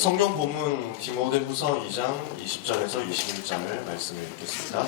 성경 본문 디모데후서 2장 20절에서 21절 말씀을 읽겠습니다.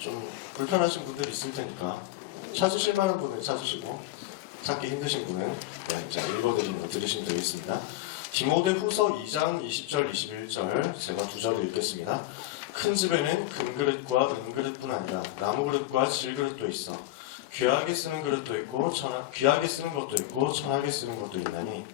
좀 불편하신 분들이 있을 테니까 찾으실 만한 분은 찾으시고 찾기 힘드신 분은 이제 읽어드리면 들으시면 되겠습니다. 디모데후서 2장 20절 21절 제가 두 절을 읽겠습니다. 큰 집에는 금그릇과 은그릇뿐 아니라 나무그릇과 질그릇도 있어 귀하게 쓰는 그릇도 있고 귀하게 쓰는 것도 있고 천하게 쓰는 것도 있나니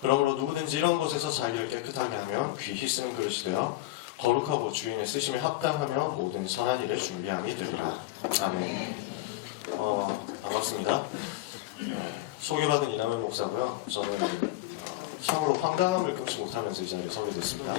그러므로 누구든지 이런 것에서 자기를 깨끗하게 하면 귀히 쓰는 그릇이 되어 거룩하고 주인의 쓰심에 합당하며 모든 선한 일에 준비함이 되리라. 아멘. 반갑습니다. 소개받은 이남현 목사고요. 저는 참으로 황당함을 금치 못하면서 이 자리에 서게 됐습니다.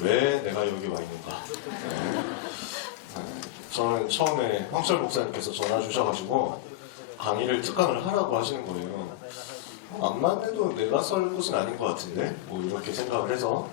왜 내가 여기 와 있는가? 저는 처음에 황철 목사님께서 전화 주셔가지고 강의를 특강을 하라고 하시는 거예요. 암만 해도 내가 설 곳은 아닌 것 같은데? 뭐 이렇게 생각을 해서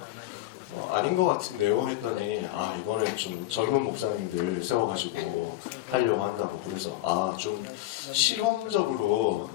아닌 것 같은데요 했더니 이번에 좀 젊은 목사님들 세워가지고 하려고 한다고. 그래서 좀 실험적으로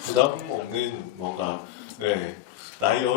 부담 없는 뭔가 나이가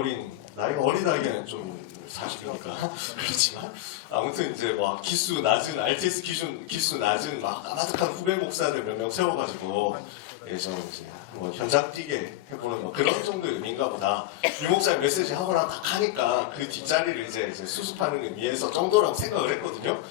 어리다기에는 좀 40이니까 그렇지만 아무튼 이제 막 기수 낮은 RTS 기수 낮은 막 까마득한 후배 목사들 몇 명 세워가지고 저는 이제 뭐 현장 뛰게 해보는 뭐 그런 정도의 의미인가 보다. 유 목사님 메시지 하거나 딱 하니까 그 뒷자리를 이제 수습하는 의미에서 정도라고 생각을 했거든요.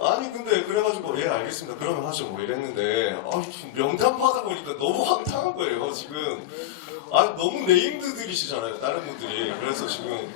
아니 근데 그래가지고 알겠습니다 그러면 하죠 뭐 이랬는데 명담하다 보니까 너무 황당한 거예요 지금. 너무 네임드들이시잖아요 다른 분들이. 그래서 지금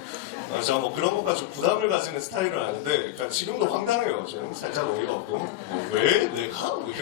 제가 뭐 그런 것까지 부담을 가지는 스타일은 아닌데 그러니까 지금도 황당해요. 저는 살짝 어이가 없고 왜 내가? 뭐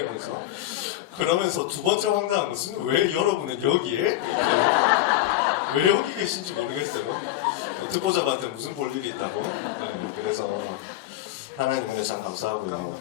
그러면서 두 번째 황당한 것은 왜 여러분은 여기에? 왜 여기 계신지 모르겠어요. 듣보잡한테 무슨 볼 일이 있다고. 그래서 하나님께 참 감사하고요.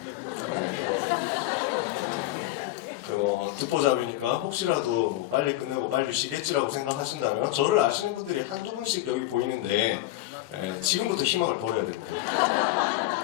듣보잡이니까 혹시라도 빨리 끝내고 빨리 쉬겠지라고 생각하신다면 저를 아시는 분들이 한두 분씩 여기 보이는데 지금부터 희망을 버려야 됩니다.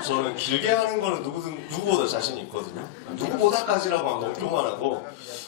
저는 길게 하는 거는 누구보다 자신이 있거든요. 누구보다까지라고 하면 너무 교만하고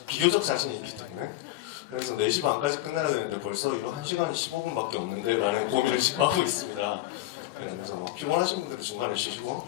비교적 자신이 있기 때문에. 그래서 4시 반까지 끝내야 되는데 벌써 이거 1시간 15분밖에 없는데 라는 고민을 지금 하고 있습니다. 그래서 피곤하신 분들은 중간에 쉬시고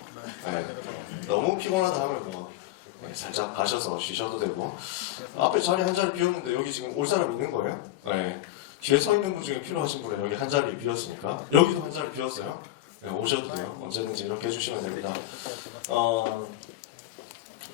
너무 피곤하다 하면 살짝 가셔서 쉬셔도 되고. 앞에 자리 한 자리 비었는데 여기 지금 올 사람 있는 거예요? 뒤에 서 있는 분 중에 필요하신 분은 여기 한 자리 비었으니까 여기도 한 자리 비었어요. 오셔도 돼요. 언제든지 이렇게 해주시면 됩니다.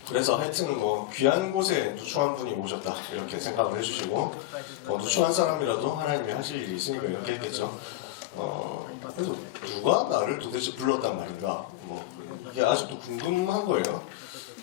그래서 하여튼 귀한 곳에 누추한 분이 오셨다 이렇게 생각을 해주시고 누추한 사람이라도 하나님이 하실 일이 있으니까 이렇게 했겠죠. 그래서 누가 나를 도대체 불렀단 말인가? 이게 아직도 궁금한 거예요.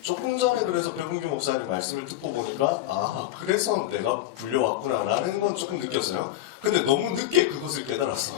조금 전에 그래서 백운규 목사님 말씀을 듣고 보니까 그래서 내가 불려왔구나 라는 건 조금 느꼈어요. 근데 너무 늦게 그것을 깨달았어.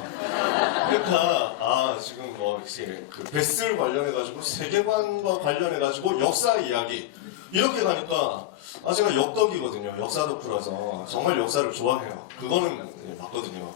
그러니까 지금 이제 그 베슬 관련해가지고 세계관과 관련해가지고 역사 이야기 이렇게 가니까 제가 역덕이거든요. 역사 덕후라서 정말 역사를 좋아해요. 그거는 맞거든요.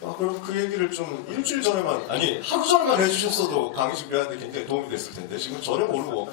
그럼 그 얘기를 좀 일주일 전에만 하루 전에만 해주셨어도 강의 준비하는데 굉장히 도움이 됐을 텐데 지금 전혀 모르고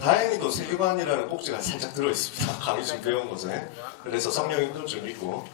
다행히도 세계관이라는 꼭지가 살짝 들어있습니다. 강의 준비해온 것에. 그래서 성령 인도 좀 믿고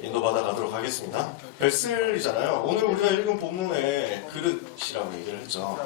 인도받아 가도록 하겠습니다. 베슬이잖아요. 오늘 우리가 읽은 본문에 그릇이라고 얘기를 했죠.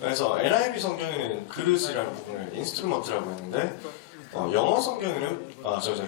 그래서 NIV 성경에는 그릇이라는 부분을 인스트루먼트라고 했는데 영어 성경에는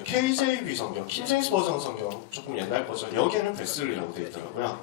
KJV 성경, 킹제임스 버전 성경 조금 옛날 거죠. 여기에는 베슬이라고 되어 있더라고요.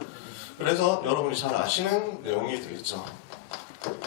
그래서 여러분이 잘 아시는 내용이 되겠죠.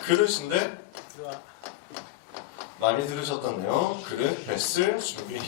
그릇인데 많이 들으셨던 내용, 그릇, 베슬, 준비.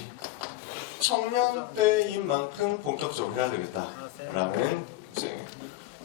청년 때인 만큼 본격적으로 해야 되겠다라는 이제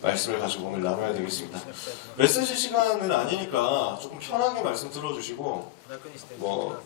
말씀을 가지고 오늘 나눠야 되겠습니다. 메시지 시간은 아니니까 조금 편하게 말씀 들어주시고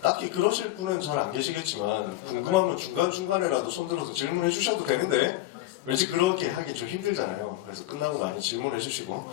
딱히 그러실 분은 잘 안 계시겠지만 궁금하면 중간중간에라도 손들어서 질문해 주셔도 되는데 왠지 그렇게 하기 좀 힘들잖아요. 그래서 끝나고 많이 질문해 주시고.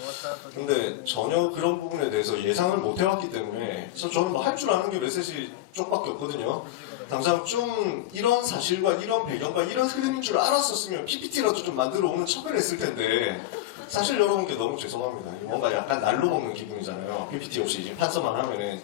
근데 전혀 그런 부분에 대해서 예상을 못 해왔기 때문에 저는 할 줄 아는 게 메시지 쪽밖에 없거든요. 당장 좀 이런 사실과 이런 배경과 이런 흐름인 줄 알았었으면 PPT라도 좀 만들어 오는 척을 했을 텐데 사실 여러분께 너무 죄송합니다. 뭔가 약간 날로 먹는 기분이잖아요. PPT 없이 이제 판서만 하면은.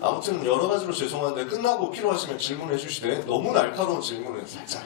아무튼 여러 가지로 죄송한데 끝나고 필요하시면 질문해 주시되 너무 날카로운 질문은 살짝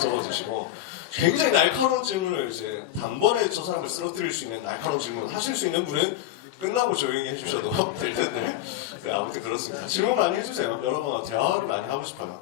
접어주시고 굉장히 날카로운 질문을 이제 단번에 저 사람을 쓰러뜨릴 수 있는 날카로운 질문 하실 수 있는 분은 끝나고 조용히 해주셔도 될 텐데. 네, 아무튼 그렇습니다. 질문 많이 해주세요. 여러분과 대화를 많이 하고 싶어요.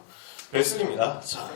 베슬입니다. 자,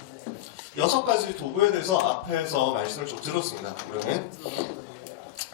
6가지 도구에 대해서 앞에서 말씀을 좀 들었습니다. 그러면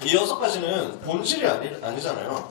이 6가지는 본질이 아니잖아요.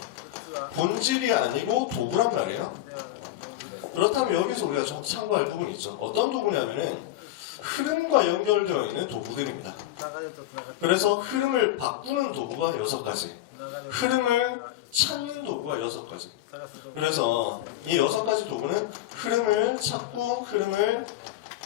본질이 아니고 도구란 말이에요. 그렇다면 여기서 우리가 좀 참고할 부분이 있죠. 어떤 도구냐면은 흐름과 연결되어 있는 도구들입니다. 그래서 흐름을 바꾸는 도구가 6가지, 흐름을 찾는 도구가 6가지. 그래서 이 6가지 도구는 흐름을 찾고 흐름을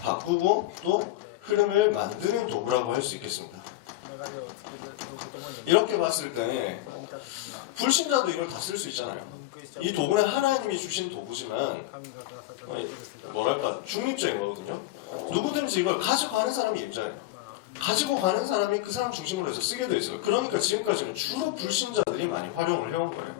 바꾸고 또 흐름을 만드는 도구라고 할 수 있겠습니다. 이렇게 봤을 때 불신자도 이걸 다 쓸 수 있잖아요. 이 도구는 하나님이 주신 도구지만 뭐랄까 중립적인 거거든요. 누구든지 이걸 가지고 가는 사람이 입장이에요. 가지고 가는 사람이 그 사람 중심으로 해서 쓰게 돼 있어요. 그러니까 지금까지는 주로 불신자들이 많이 활용을 해온 거예요.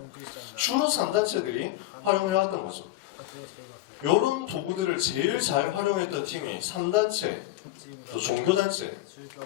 주로 산단체들이 활용을 해왔던 거죠. 이런 도구들을 제일 잘 활용했던 팀이 3단체, 또 종교단체,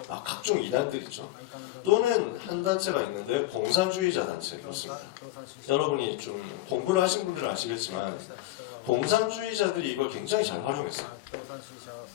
각종 이단들 있죠. 또는 한 단체가 있는데 공산주의자 단체 그렇습니다. 여러분이 좀 공부를 하신 분들은 아시겠지만 공산주의자들이 이걸 굉장히 잘 활용했어요.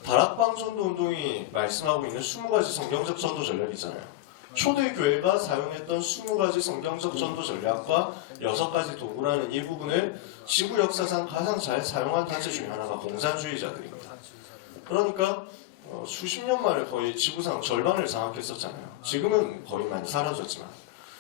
다락방전도 운동이 말씀하고 있는 20가지 성경적 전도 전략이 있잖아요. 초대교회가 사용했던 20가지 성경적 전도 전략과 6가지 도구라는 이 부분을 지구 역사상 가장 잘 사용한 단체 중에 하나가 공산주의자들입니다. 그러니까 수십 년 만에 거의 지구상 절반을 장악했었잖아요. 지금은 거의 많이 사라졌지만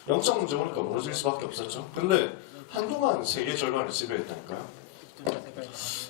영적 문제 보니까 무너질 수밖에 없었죠. 근데 한동안 세계 절반을 지배했다니까요.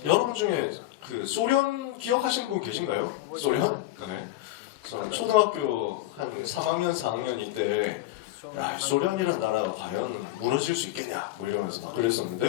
여러분 중에 그 소련 기억하시는 분 계신가요? 소련? 네. 저는 초등학교 한 3학년, 4학년 때 소련이라는 나라가 과연 무너질 수 있겠냐 뭐 이러면서 막 그랬었는데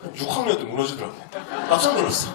한 6학년 때 무너지더라고요. 깜짝 놀랐어.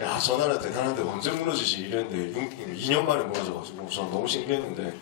야, 저 나라 대단한데 언제 무너지지 이랬는데 2년 만에 무너져가지고 저는 너무 신기했는데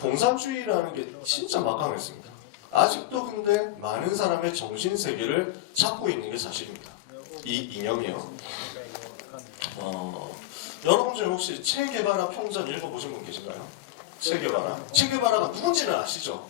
공산주의라는 게 진짜 막강했습니다. 아직도 근데 많은 사람의 정신세계를 잡고 있는 게 사실입니다. 이 이념이요. 여러분 중에 혹시 체게바라 평전 읽어보신 분 계신가요? 체게바라. 체게바라가 누군지는 아시죠?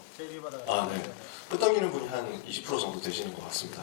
아, 네. 끄떡이는 분이 한 20% 정도 되시는 것 같습니다.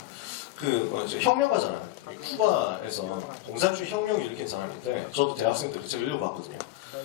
혁명가잖아요. 쿠바에서 공산주의 혁명을 일으킨 사람인데 저도 대학생 때 그 책 읽어봤거든요.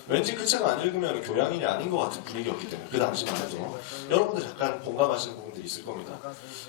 왠지 그 책 안 읽으면 교양인이 아닌 것 같은 분위기였기 때문에 그 당시만 해도 여러분들 약간 공감하시는 부분들이 있을 겁니다.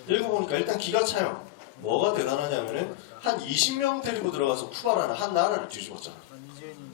읽어보니까 일단 기가 차요. 뭐가 대단하냐면은 한 20명 데리고 들어가서 쿠바라는 한 나라를 뒤집었잖아요.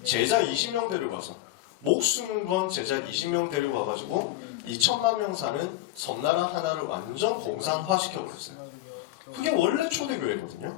제자 20명 데리고 가서 목숨 건 제자 20명 데리고 와가지고 2천만 명 사는 섬나라 하나를 완전 공산화 시켜버렸어요. 그게 원래 초대교회거든요.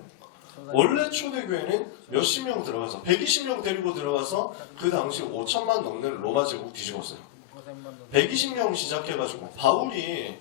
원래 초대교회는 몇십 명 들어가서 120명 데리고 들어가서 그 당시 5천만 넘는 로마 제국 뒤집었어요. 120명 시작해가지고 바울이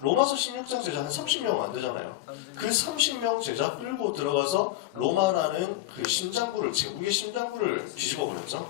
로마서 16장 제자 한 30명 안 되잖아요. 그 30명 제자 끌고 들어가서 로마라는 그 심장부를 제국의 심장부를 뒤집어 버렸죠.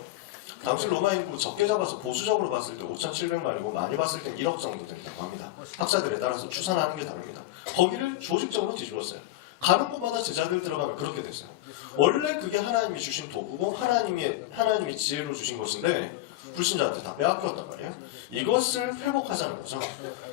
당시 로마 인구 적게 잡아서 보수적으로 봤을 때 5,700만이고 많이 봤을 때 1억 정도 된다고 합니다. 학자들에 따라서 추산하는 게 다릅니다. 거기를 조직적으로 뒤집었어요. 가는 곳마다 제자들 들어가면 그렇게 됐어요. 원래 그게 하나님이 주신 도구고 하나님이 지혜로 주신 것인데 불신자한테 다 빼앗겼단 말이에요. 이것을 회복하자는 거죠.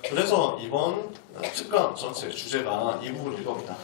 그래서 이번 특강 전체 주제가 이 부분일 겁니다.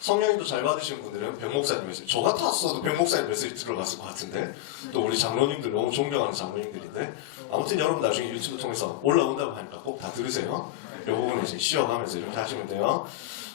성령님도 잘 받으신 분들은 백 목사님 메시지, 저 같았어도 백 목사님 메시지 들어갔을 것 같은데, 또 우리 장로님들 너무 존경하는 장로님들인데, 아무튼 여러분 나중에 유튜브 통해서 올라온다고 하니까 꼭 다 들으세요. 이 부분을 이제 쉬어가면서 이렇게 하시면 돼요.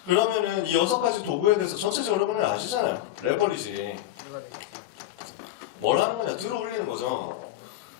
그러면은 이 6가지 도구에 대해서 전체적으로 여러분은 아시잖아요. 레버리지. 뭘 하는 거냐? 들어 올리는 거죠.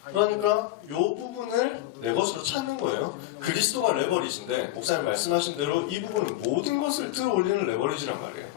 그러니까 이 부분을 내 것으로 찾는 거예요. 그리스도가 레버리지인데 목사님 말씀하신 대로 이 부분은 모든 것을 들어 올리는 레버리지란 말이에요.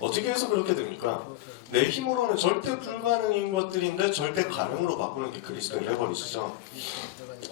어떻게 해서 그렇게 됩니까? 내 힘으로는 절대 불가능인 것들인데 절대 가능으로 바꾸는 게 그리스도의 레버리지죠.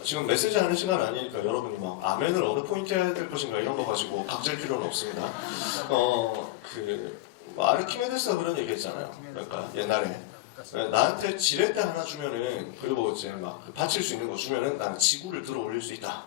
지금 메시지 하는 시간 아니니까 여러분이 막 아멘을 어느 포인트 해야 될 것인가 이런 거 가지고 각질 필요는 없습니다. 아르키메데스가 그런 얘기 했잖아요. 그러니까 옛날에 나한테 지렛대 하나 주면은 그리고 이제 막 받칠 수 있는 거 주면은 나는 지구를 들어 올릴 수 있다.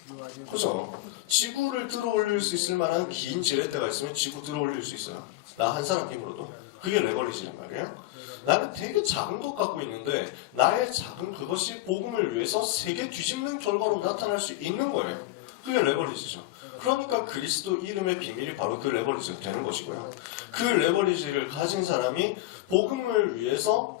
그죠? 지구를 들어 올릴 수 있을 만한 긴 지렛대가 있으면 지구 들어 올릴 수 있어요. 나 한 사람 힘으로도. 그게 레버리지란 말이에요. 나는 되게 작은 것 갖고 있는데 나의 작은 그것이 복음을 위해서 세계 뒤집는 결과로 나타날 수 있는 거예요. 그게 레버리지죠. 그러니까 그리스도 이름의 비밀이 바로 그 레버리지가 되는 것이고요. 그 레버리지를 가진 사람이 복음을 위해서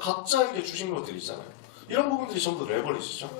각자에게 주신 것들이 있잖아요. 이런 부분들이 전부 레버리지죠.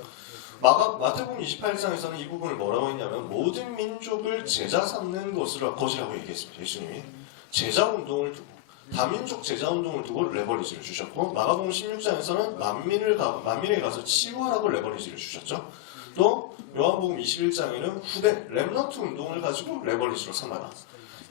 마태복음 28장에서는 이 부분을 뭐라고 했냐면 모든 민족을 제자 삼는 것이라고 얘기했습니다. 예수님이 제자 운동을 두고 다민족 제자 운동을 두고 레버리지를 주셨고 마가복음 16장에서는 만민에 가서 치유하라고 레버리지를 주셨죠. 또 요한복음 21장에는 후대 렘넌트 운동을 가지고 레버리지로 삼아라.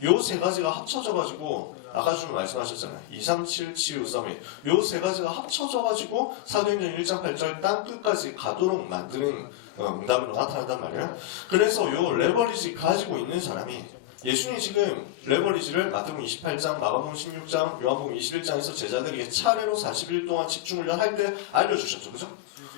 요 세 가지가 합쳐져가지고 아까 좀 말씀하셨잖아요. 237 치유 서밋 요 세 가지가 합쳐져가지고 사도행전 1장 8절 땅 끝까지 가도록 만드는 응답으로 나타난단 말이에요. 그래서 요 레버리지 가지고 있는 사람이 예수님이 지금 레버리지를 마태복음 28장, 마가복음 16장, 요한복음 21장에서 제자들에게 차례로 40일 동안 집중훈련 할 때 알려주셨죠. 그죠?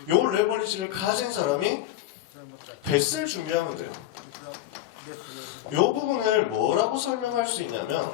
요 레버리지를 가진 사람이 뱃을 준비하면 돼요. 요 부분을 뭐라고 설명할 수 있냐면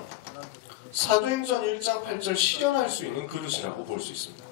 사도행전 1장 8절 실현할 수 있는 그릇이라고 볼 수 있습니다.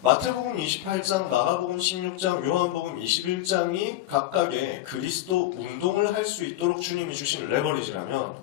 마태복음 28장, 마가복음 16장, 요한복음 21장이 각각의 그리스도 운동을 할 수 있도록 주님이 주신 레버리지라면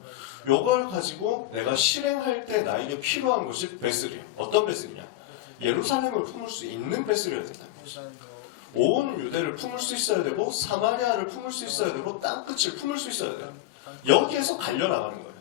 요걸 가지고 내가 실행할 때 나에게 필요한 것이 베슬이에요. 어떤 베슬이냐? 예루살렘을 품을 수 있는 베슬이어야 된다는 거죠. 온 유대를 품을 수 있어야 되고 사마리아를 품을 수 있어야 되고 땅끝을 품을 수 있어야 돼요. 여기에서 갈려나가는 거예요.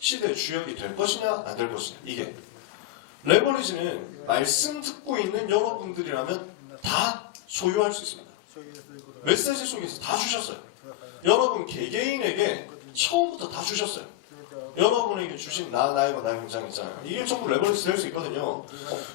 시대의 주역이 될 것이냐 안 될 것이냐. 이게 레버리지는 말씀 듣고 있는 여러분들이라면 다 소유할 수 있습니다. 메시지 속에서 다 주셨어요. 여러분 개개인에게 처음부터 다 주셨어요. 여러분에게 주신 나의 현장 있잖아요. 이게 전부 레버리지 될 수 있거든요.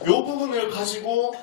이 부분을 가지고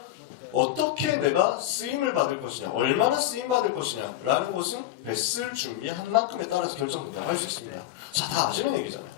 어떻게 내가 쓰임을 받을 것이냐, 얼마나 쓰임 받을 것이냐 라는 것은 뱃을 준비한 만큼에 따라서 결정된다고 할 수 있습니다. 자, 다 아시는 얘기잖아요.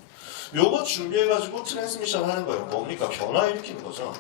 요거 준비해가지고 트랜스미션 하는 거예요. 뭡니까? 변화일으키는 거죠.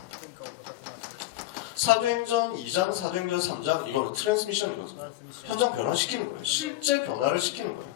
사도행전 2장, 사도행전 3장 이거는 트랜스미션이거든요. 현장 변화시키는 거예요. 실제 변화를 시키는 거예요.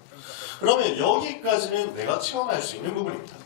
그러면 여기까지는 내가 체험할 수 있는 부분입니다.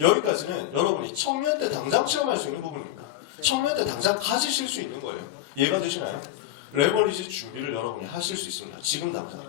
여기까지는 여러분이 청년 때 당장 체험할 수 있는 부분입니다. 청년 때 당장 가지실 수 있는 거예요. 이해가 되시나요? 레버리지 준비를 여러분이 하실 수 있습니다. 지금 당장.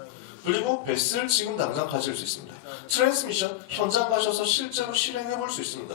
그리고 뱃을 지금 당장 가질 수 있습니다. 트랜스미션 현장 가셔서 실제로 실행해 볼 수 있습니다.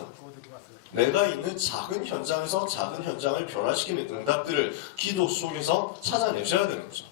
내가 있는 작은 현장에서 작은 현장을 변화시키는 응답들을 기도 속에서 찾아내셔야 되는 거죠.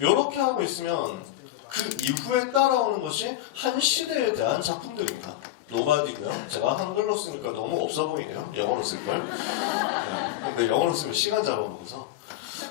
이렇게 하고 있으면 그 이후에 따라오는 것이 한 시대에 대한 작품들입니다. 노바디고요. 제가 한글로 쓰니까 너무 없어 보이네요. 영어로 쓸걸. 네. 근데 영어로 쓰면 시간 잡아먹어서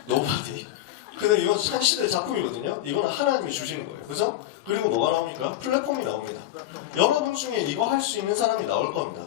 노바디. 근데 이건 한 시대의 작품이거든요. 이건 하나님이 주시는 거예요. 그죠? 그리고 뭐가 나옵니까? 플랫폼이 나옵니다. 여러분 중에 이거 할 수 있는 사람이 나올 겁니다.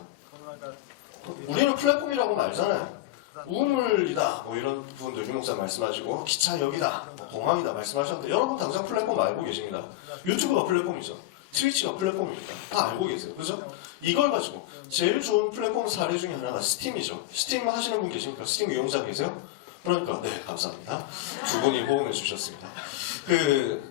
우리는 플랫폼이라고 말잖아요. 우물이다 뭐 이런 부분들 유목사 말씀하시고 기차역이다 뭐 공항이다 말씀하셨는데 여러분 당장 플랫폼 알고 계십니다. 유튜브가 플랫폼이죠. 트위치가 플랫폼입니다. 다 알고 계세요. 그죠? 이걸 가지고 제일 좋은 플랫폼 사례 중에 하나가 스팀이죠. 스팀 하시는 분 계십니까? 스팀 이용자 계세요? 그러니까 네 감사합니다. 두 분이 호응해 주셨습니다.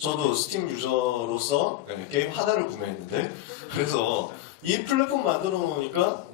저도 스팀 유저로서 게임 하나를 구매했는데 그래서 이 플랫폼 만들어 놓으니까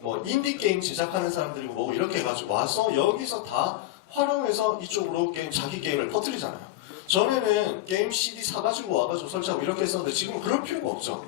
뭐 인디 게임 제작하는 사람들이고 뭐 이렇게 해가지고 와서 여기서 다 활용해서 이쪽으로 자기 게임을 퍼뜨리잖아요. 전에는 게임 CD 사가지고 와가지고 설치하고 이렇게 했었는데 지금은 그럴 필요가 없죠.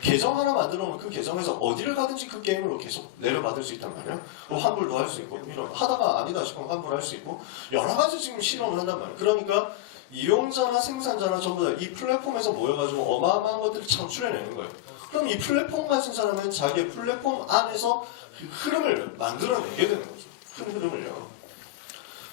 계정 하나 만들어 놓으면 그 계정에서 어디를 가든지 그 게임으로 계속 내려받을 수 있단 말이에요. 뭐 환불도 할 수 있고 이런 하다가 아니다 싶으면 환불할 수 있고 여러 가지 지금 실험을 한단 말이에요. 그러니까 이용자나 생산자나 전부 다 이 플랫폼에서 모여가지고 어마어마한 것들을 창출해내는 거예요. 그럼 이 플랫폼 가진 사람은 자기의 플랫폼 안에서 그 흐름을 만들어내게 되는 거죠. 큰 흐름을요.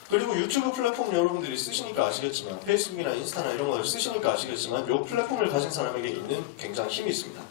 그리고 유튜브 플랫폼 여러분들이 쓰시니까 아시겠지만 페이스북이나 인스타나 이런 걸 쓰시니까 아시겠지만 이 플랫폼을 가진 사람에게 있는 굉장히 힘이 있습니다.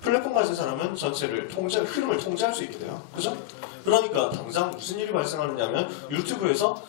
플랫폼 가진 사람은 전체를 흐름을 통제할 수 있게 돼요. 그죠? 그러니까 당장 무슨 일이 발생하느냐면 유튜브에서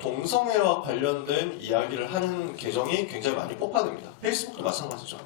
동성애와 관련된 이야기를 하는 계정이 굉장히 많이 폭파됩니다. 페이스북도 마찬가지죠.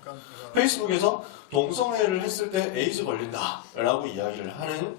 페이스북에서 동성애를 했을 때 에이즈 걸린다 라고 이야기를 하는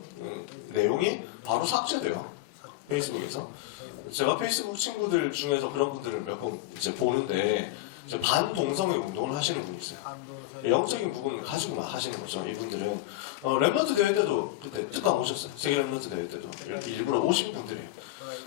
내용이 바로 삭제돼요. 페이스북에서. 제가 페이스북 친구들 중에서 그런 분들을 몇 번 이제 보는데 이제 반동성애 운동을 하시는 분이 있어요. 영적인 부분을 가지고만 하시는 거죠. 이분들은 랩너트 대회 때도 그때 특강 오셨어요. 세계 랩너트 대회 때도 이렇게 일부러 오신 분들이에요.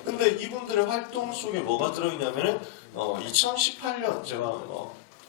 근데 이분들의 활동 속에 뭐가 들어있냐면은 2018년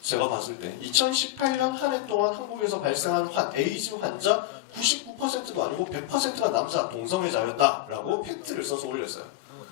제가 봤을 때 2018년 한 해 동안 한국에서 발생한 에이즈 환자 99%도 아니고 100%가 남자 동성애자였다라고 팩트를 써서 올렸어요.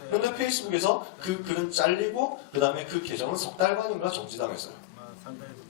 근데 페이스북에서 그 글은 잘리고 그 다음에 그 계정은 석 달간인가 정지당했어요.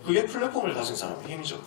그게 플랫폼을 가진 사람의 힘이죠.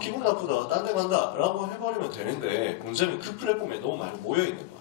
기분 나쁘다, 딴 데 간다 라고 해버리면 되는데 문제는 그 플랫폼에 너무 많이 모여있는 거야.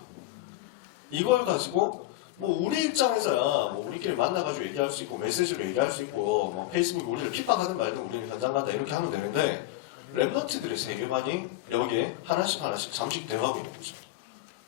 이걸 가지고 뭐 우리 입장에서야 뭐 우리끼리 만나가지고 얘기할 수 있고 메시지로 얘기할 수 있고 뭐 페이스북 우리를 핍박하든 말든 우리는 현장 간다 이렇게 하면 되는데 랩너트들의 세계관이 여기에 하나씩 잠식되어가고 있는 거죠.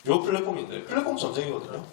요 플랫폼인데 플랫폼 전쟁이거든요.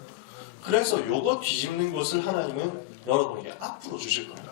그래서 요거 뒤집는 것을 하나님은 여러분에게 앞으로 주실 거예요.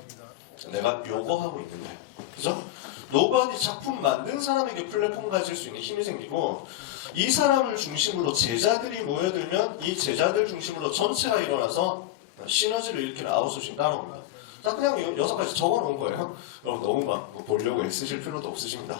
내가 요거 하고 있는데 그죠? 노바디 작품 만든 사람에게 플랫폼 가질 수 있는 힘이 생기고 이 사람을 중심으로 제자들이 모여들면 이 제자들 중심으로 전체가 일어나서 시너지를 일으키는 아웃소싱 따라옵니다. 자, 그냥 6가지 적어놓은 거예요. 여러분 너무 막 보려고 애쓰실 필요도 없으십니다.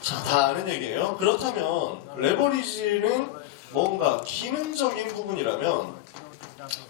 자, 다 아는 얘기예요. 그렇다면 레버리지는 뭔가 기능적인 부분이라면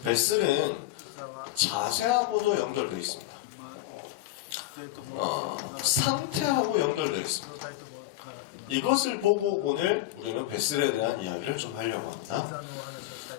베슬은 자세하고도 연결되어 있습니다. 상태하고 연결되어 있습니다. 이것을 보고 오늘 우리는 베슬에 대한 이야기를 좀 하려고 합니다.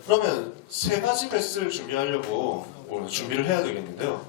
그러면 3가지 베슬을 준비하려고 오늘 준비를 해야 되겠는데요.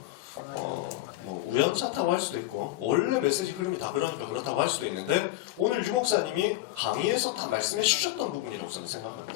뭐 우연찮다고 할 수도 있고 원래 메시지 흐름이 다 그러니까 그렇다고 할 수도 있는데 오늘 유 목사님이 강의에서 다 말씀해 주셨던 부분이라고 저는 생각합니다.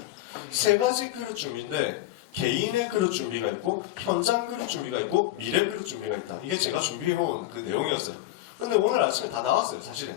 3가지 그릇 준비인데 개인의 그릇 준비가 있고 현장 그릇 준비가 있고 미래 그릇 준비가 있다. 이게 제가 준비해온 그 내용이었어요. 근데 오늘 아침에 다 나왔어요, 사실은.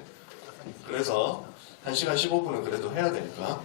그래서 1시간 15분은 그래도 해야 되니까.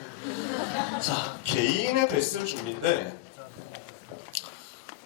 자, 개인의 베슬 준비인데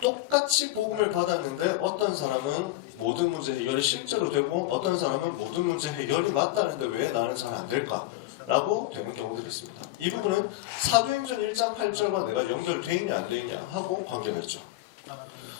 똑같이 복음을 받았는데 어떤 사람은 모든 문제 해결이 실제로 되고 어떤 사람은 모든 문제 해결이 맞다는데 왜 나는 잘 안 될까? 라고 되는 경우들이 있습니다. 이 부분은 사도행전 1장 8절과 내가 연결돼 있냐 안 돼 있냐 하고 관계가 있죠.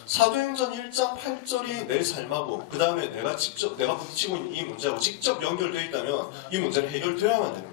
사도행전 1장 8절이 내 삶하고 그 다음에 내가 부딪히고 있는 이 문제하고 직접 연결되어 있다면 이 문제는 해결되어야만 되는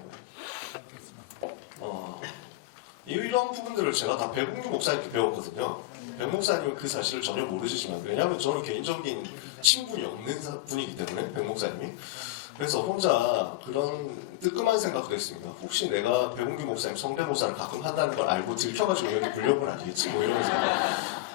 거예요. 이런 부분들을 제가 다 백운규 목사님께 배웠거든요. 백 목사님은 그 사실을 전혀 모르시지만 왜냐하면 저는 개인적인 친분이 없는 분이기 때문에 백 목사님이 그래서 혼자 그런 뜨끔한 생각도 했습니다. 혹시 내가 백운규 목사님 성대모사를 가끔 한다는 걸 알고 들켜가지고 여기 불려온 건 아니겠지 뭐 이러면서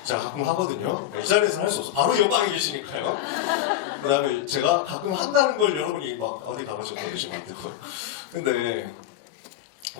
제가 가끔 하거든요. 이 자리에서 할 수 없어. 바로 옆방에 계시니까요. 그 다음에 제가 가끔 한다는 걸 여러분이 막 어디 가가지고 보내시면 안 되고요. 근데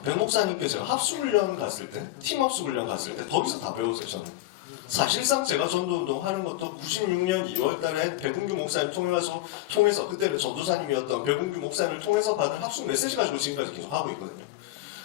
백 목사님께 제가 합수훈련 갔을 때, 팀 합수훈련 갔을 때 거기서 다 배웠어요, 저는. 사실상 제가 전도운동 하는 것도 96년 2월달에 백운규 목사님 통해서 그때는 전도사님이었던 백운규 목사님을 통해서 받은 합숙 메시지 가지고 지금까지 계속 하고 있거든요.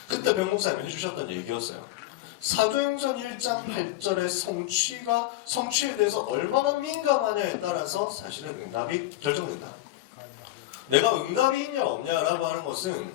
그때 백 목사님이 해주셨던 얘기였어요. 사도행전 1장 8절의 성취에 대해서 얼마나 민감하냐에 따라서 사실은 응답이 결정된다. 내가 응답이 있냐 없냐라고 하는 것은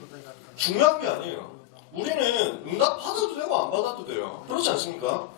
중요한 게 아니에요. 우리는 응답 받아도 되고 안 받아도 돼요. 그렇지 않습니까?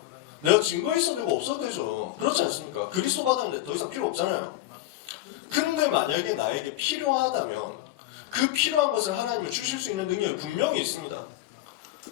내가 증거 있어도 되고 없어도 되죠. 그렇지 않습니까? 그리스도 받았는데 더 이상 필요 없잖아요. 근데 만약에 나에게 필요하다면 그 필요한 것을 하나님이 주실 수 있는 능력이 분명히 있습니다.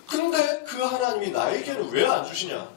근데 그 하나님이 나에게는 왜 안 주시냐?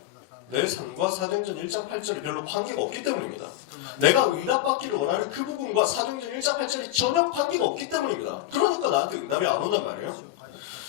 내 삶과 사도행전 1장 8절이 별로 관계가 없기 때문입니다. 내가 응답받기를 원하는 그 부분과 사도행전 1장 8절이 전혀 관계가 없기 때문입니다. 그러니까 나한테 응답이 안 온단 말이에요.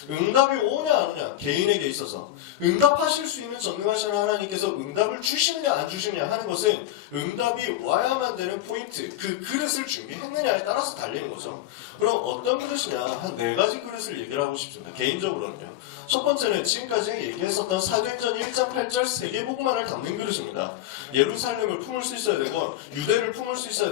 응답이 오냐 안 오냐 개인에게 있어서 응답하실 수 있는 전능하신 하나님께서 응답을 주시느냐 안 주시느냐 하는 것은 응답이 와야만 되는 포인트 그 그릇을 준비했느냐에 따라서 달리는 거죠. 그럼 어떤 그릇이냐 한 4가지 그릇을 얘기를 하고 싶습니다. 개인적으로는요. 첫 번째는 지금까지 얘기했었던 사도행전 1장 8절 세계복음만을 담는 그릇입니다. 예루살렘을 품을 수 있어야 되고 유대를 품을 수 있어야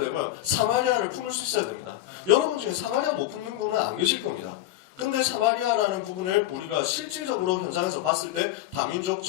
되고 사마리아를 품을 수 있어야 됩니다. 여러분 중에 사마리아 못 품는 분은 안 계실 겁니다. 근데 사마리아라는 부분을 우리가 실질적으로 현장에서 봤을 때 다민족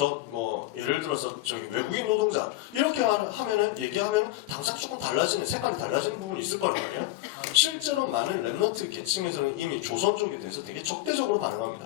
예를 들어서 저기 외국인 노동자 이렇게 하면은 얘기하면 당장 조금 달라지는 색깔이 달라지는 부분이 있을 거란 말이에요. 실제로 많은 랩너트 계층에서는 이미 조선족에 대해서 되게 적대적으로 반응합니다.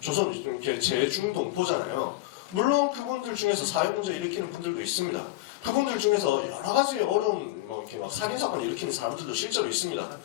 조선 이렇게 제중동포잖아요. 물론 그분들 중에서 사회문제 일으키는 분들도 있습니다. 그분들 중에서 여러 가지 어려운 이렇게 막 살인사건 일으키는 사람들도 실제로 있습니다.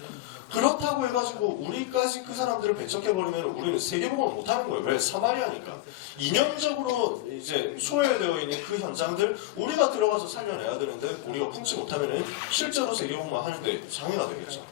그렇다고 해가지고 우리까지 그 사람들을 배척해버리면 우리는 세계복음을 못하는 거예요. 왜? 사마리아니까. 이념적으로 이제 소외되어 있는 그 현장들 우리가 들어가서 살려내야 되는데 우리가 품지 못하면 실제로 세계복음을 하는데 장애가 되겠죠.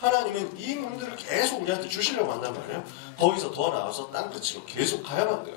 하나님은 이 문들을 계속 우리한테 주시려고 한단 말이에요. 거기서 더 나아가서 땅끝으로 계속 가야만 돼요.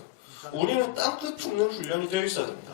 우리는 땅끝 품는 훈련이 되어 있어야 됩니다.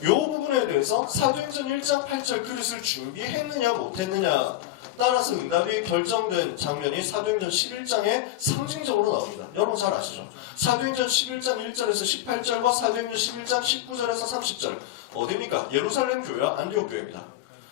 이 부분에 대해서 사도행전 1장 8절 그릇을 준비했느냐 못했느냐 따라서 응답이 결정된 장면이 사도행전 11장에 상징적으로 나옵니다. 여러분 잘 아시죠? 사도행전 11장 1절에서 18절과 사도행전 11장 19절에서 30절 어디입니까? 예루살렘 교회와 안디옥 교회입니다.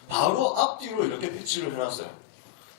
바로 앞뒤로 이렇게 배치를 해놨어요.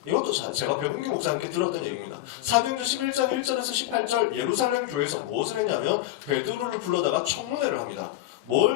이것도 제가 배봉기 목사님께 들었던 얘기입니다. 사도행전 11장 1절에서 18절 예루살렘 교회에서 무엇을 했냐면 베드로를 불러다가 청문회를 합니다.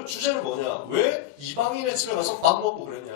주제는 뭐냐? 왜 이방인의 집에 가서 밥 먹고 그랬냐?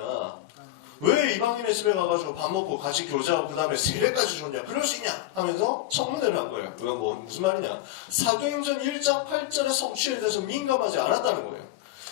왜 이방인의 집에 가가지고 밥 먹고 같이 교제하고 그 다음에 세례까지 줬냐? 그럴 수 있냐? 하면서 청문회를 한 거예요. 그건 무슨 말이냐? 사도행전 1장 8절의 성취에 대해서 민감하지 않았다는 거예요.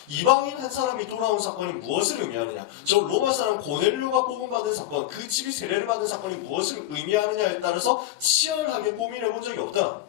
이방인 한 사람이 돌아온 사건이 무엇을 의미하느냐? 저 로마 사람 고넬료가 복음받은 사건, 그 집이 세례를 받은 사건이 무엇을 의미하느냐에 따라서 치열하게 고민해 본 적이 없다.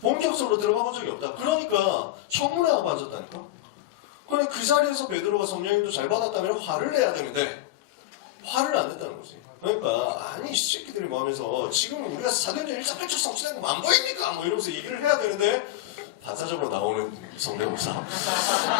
본격적으로 들어가 본 적이 없다. 그러니까 청문회하고 앉았다니까? 그래 그 자리에서 베드로가 성령님도 잘 받았다면 화를 내야 되는데 화를 안 냈다는 거지. 그러니까 아니 이 새끼들이 뭐 하면서 지금 우리가 사도행전 1장 8절 성취된 거 안 보입니까? 뭐 이러면서 얘기를 해야 되는데 반사적으로 나오는 성대모사.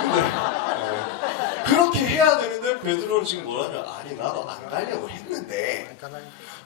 근데 그렇게 해야 되는데 베드로는 지금 뭐라냐? 아니 나도 안 가려고 했는데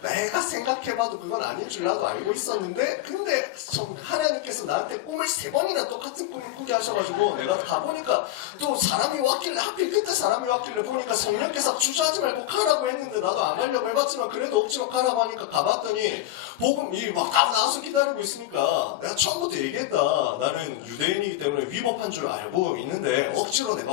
내가 생각해봐도 그건 아닐 줄 나도 알고 있었는데 근데 하나님께서 나한테 꿈을 3번이나 똑같은 꿈을 꾸게 하셔가지고 내가 가보니까 또 사람이 왔길래 하필 그때 사람이 왔길래 보니까 성령께서 주저하지 말고 가라고 했는데 나도 안 가려고 해봤지만 그래도 억지로 가라고 하니까 가봤더니 복음이 막 다 나와서 기다리고 있으니까 내가 처음부터 얘기했다. 나는 유대인이기 때문에 위법한 줄 알고 있는데 억지로 내가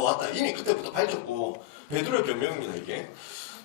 왔다. 이미 그때부터 밝혔고 베드로의 변명입니다 이게.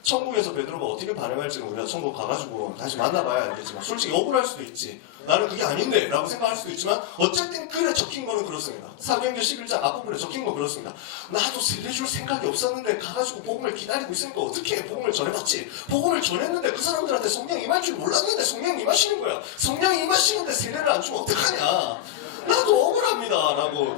천국에서 베드로가 어떻게 반응할지는 우리가 천국 가가지고 다시 만나봐야 알겠지만 솔직히 억울할 수도 있지. 나는 그게 아닌데 라고 생각할 수도 있지만 어쨌든 글에 적힌 거는 그렇습니다. 사도행전 11장 앞부분에 적힌 건 그렇습니다. 나도 세례줄 생각이 없었는데 가가지고 복음을 기다리고 있으니까 어떻게 해. 복음을 전해봤지. 복음을 전했는데 그 사람들한테 성령 임할 줄 몰랐는데 성령 임하시는 거야. 성령 임하시는데 세례를 안 주면 어떡하냐. 나도 억울합니다 라고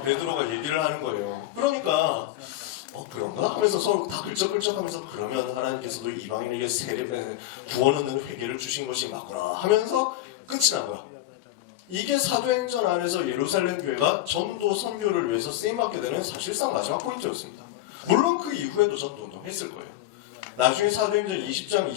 베드로가 얘기를 하는 거예요. 그러니까 그런가? 하면서 서로 다 글쩍글쩍하면서 그러면 하나님께서도 이방인에게 구원 얻는 회개를 주신 것이 맞구나 하면서 끝이 난 거야. 이게 사도행전 안에서 예루살렘 교회가 전도 선교를 위해서 쓰임받게 되는 사실상 마지막 포인트였습니다. 물론 그 이후에도 전도운동 했을 거예요. 나중에 사도행전 20장,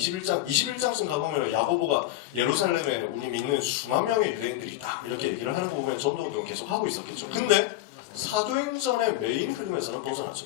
21장쯤 가보면 야고보가 예루살렘에 우리 믿는 수만 명의 유대인들이 있다 이렇게 얘기를 하는 거 보면 전도운동 계속 하고 있었겠죠. 근데 사도행전의 메인 흐름에서는 벗어나죠.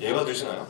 이해가 되시나요?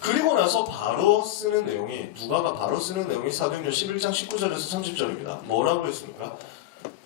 그리고 나서 바로 쓰는 내용이 누가가 바로 쓰는 내용이 사도행전 11장 19절에서 30절입니다. 뭐라고 했습니까?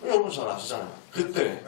여러분 잘 아시잖아요. 그때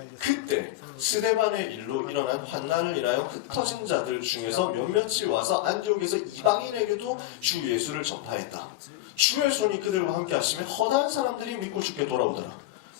스데반의 일로 일어난 환난을 인하여 흩어진 자들 중에서 몇몇이 와서 안디옥에서 이방인에게도 주 예수를 전파했다. 주의 손이 그들과 함께 하시며 허다한 사람들이 믿고 죽게 돌아오더라.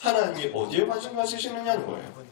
하나님이 어디에 관심 가지시느냐는 거예요.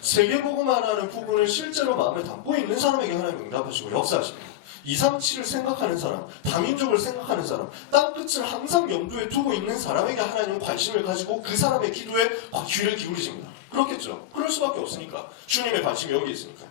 세계복음화라는 부분을 실제로 마음에 담고 있는 사람에게 하나님 응답하시고 역사하십니다. 237을 생각하는 사람, 다민족을 생각하는 사람, 땅끝을 항상 염두에 두고 있는 사람에게 하나님은 관심을 가지고 그 사람의 기도에 귀를 기울이십니다. 그렇겠죠. 그럴 수밖에 없으니까. 주님의 관심이 여기 있으니까.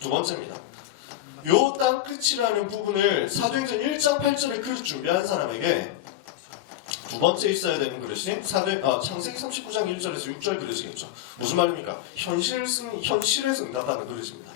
두 번째입니다. 요 땅끝이라는 부분을 사도행전 1장 8절에 그릇 준비한 사람에게 두 번째 있어야 되는 그릇이 창세기 39장 1절에서 6절 그릇이겠죠. 무슨 말입니까? 현실에서 응답하는 그릇입니다.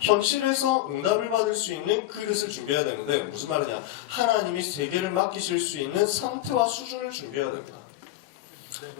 현실에서 응답을 받을 수 있는 그릇을 준비해야 되는데 무슨 말이냐? 하나님이 세계를 맡기실 수 있는 상태와 수준을 준비해야 됩니다.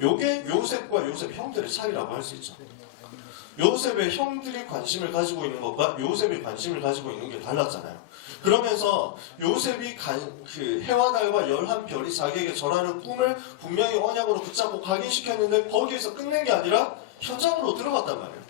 요게 요셉과 요셉 형들의 차이라고 할 수 있죠. 요셉의 형들이 관심을 가지고 있는 것과 요셉이 관심을 가지고 있는 게 달랐잖아요. 그러면서 요셉이 그 해와 달과 11별이 자기에게 절하는 꿈을 분명히 언약으로 붙잡고 각인시켰는데 거기에서 끝낸 게 아니라 현장으로 들어갔단 말이에요.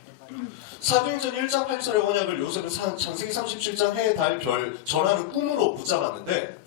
사도행전 1장 8절의 언약을 요셉은 창세기 37장 해, 달, 별 절하는 꿈으로 붙잡았는데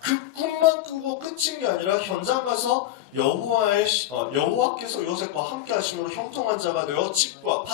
그 꿈만 꾸고 끝인 게 아니라 현장 가서 여호와께서 요셉과 함께 하심으로 형통한 자가 되어 집과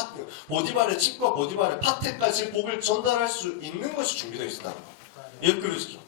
보디발의 집과 보디발의 밭에까지 복을 전달할 수 있는 것이 준비되어 있었다는 거예요. 이게 그릇이죠.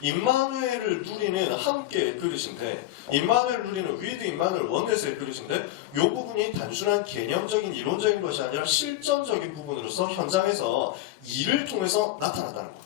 임마누엘을 누리는 함께의 그릇인데, 임마누엘을 누리는 위드 임마누엘 원에서의 그릇인데, 이 부분이 단순한 개념적인 이론적인 것이 아니라 실전적인 부분으로서 현장에서 일을 통해서 나타났다는 거예요.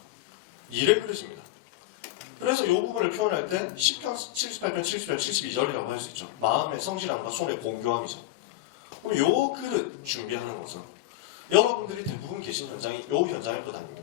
일의 그릇입니다. 그래서 이 부분을 표현할 때 10편 78편 70편 72절이라고 할 수 있죠. 마음의 성실함과 손의 공교함이죠. 그럼 요 그릇 준비하는 것은 여러분들이 대부분 계신 현장이 요 현장일 것 아닙니까?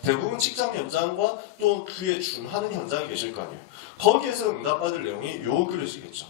대부분 직장 현장과 또 그에 준하는 현장이 계실 거 아니에요. 거기에서 응답받을 내용이 요 그릇이겠죠.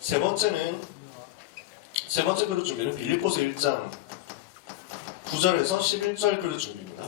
세 번째 그릇 준비는 빌립보서 1장 9절에서 11절 그릇 준비입니다.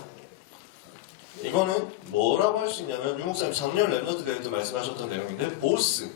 이거는 뭐라고 할 수 있냐면 유목사님 작년 랩너트 대회 때 말씀하셨던 내용인데 보스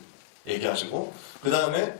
얘기하시고 그 다음에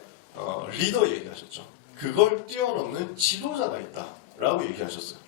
리더 얘기하셨죠. 그걸 뛰어넘는 지도자가 있다라고 얘기하셨어요.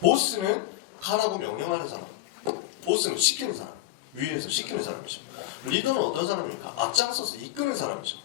보스는 가라고 명령하는 사람, 보스는 시키는 사람, 위에서 시키는 사람이죠. 리더는 어떤 사람입니까? 앞장서서 이끄는 사람이죠.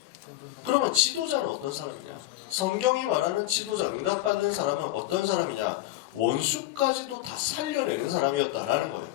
그러면 지도자는 어떤 사람이냐? 성경이 말하는 지도자, 응답받는 사람은 어떤 사람이냐? 원수까지도 다 살려내는 사람이었다라는 거예요.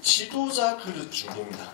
지도자 그릇 준비입니다.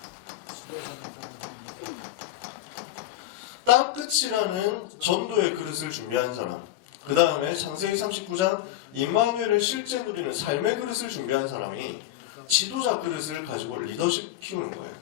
땅끝이라는 전도의 그릇을 준비한 사람, 그 다음에 창세기 39장 임마누엘을 실제 누리는 삶의 그릇을 준비한 사람이 지도자 그릇을 가지고 리더십 키우는 거예요.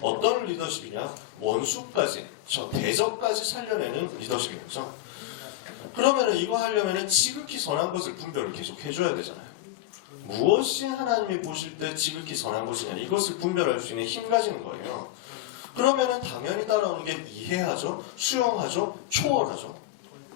어떤 리더십이냐? 원수까지, 대적까지 살려내는 리더십이죠. 그러면 이거 하려면 지극히 선한 것을 분별을 계속 해줘야 되잖아요. 무엇이 하나님이 보실 때 지극히 선한 것이냐, 이것을 분별할 수 있는 힘 가지는 거예요. 그러면 당연히 따라오는 게 이해하죠, 수용하죠, 초월하죠.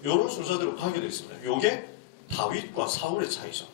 이런 순서대로 가게 되어 있습니다. 이게 다윗과 사울의 차이죠.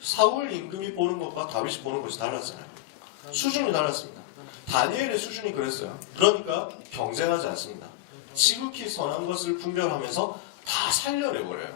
사울 임금이 보는 것과 다윗이 보는 것이 달랐잖아요. 수준이 달랐습니다. 다니엘의 수준이 그랬어요. 그러니까 경쟁하지 않습니다. 지극히 선한 것을 분별하면서 다 살려내버려요.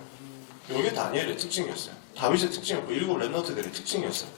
이게 다니엘의 특징이었어요. 다윗의 특징이었고 일곱 랩너트들의 특징이었어요.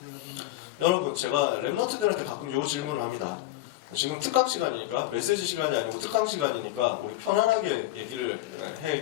여러분, 제가 랩너트들한테 가끔 이 질문을 합니다. 지금 특강 시간이니까, 메시지 시간이 아니고 특강 시간이니까 우리 편안하게 얘기를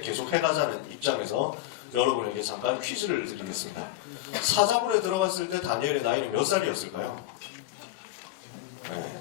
계속 해가자는 입장에서 여러분에게 잠깐 퀴즈를 드리겠습니다. 사자굴에 들어갔을 때 다니엘의 나이는 몇 살이었을까요? 네.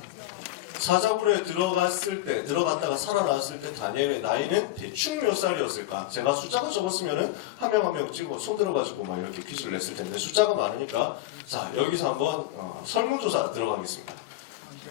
사자굴에 들어갔다가 살아나왔을 때 다니엘의 나이는 대충 몇 살이었을까? 제가 숫자가 적었으면은 한 명 한 명 찍고 손 들어가지고 막 이렇게 퀴즈를 냈을 텐데 숫자가 많으니까 자, 여기서 한번 설문조사 들어가겠습니다.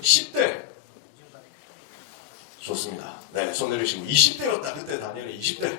10대. 좋습니다. 네, 손 내리시고 20대였다. 그때 다니엘이 20대.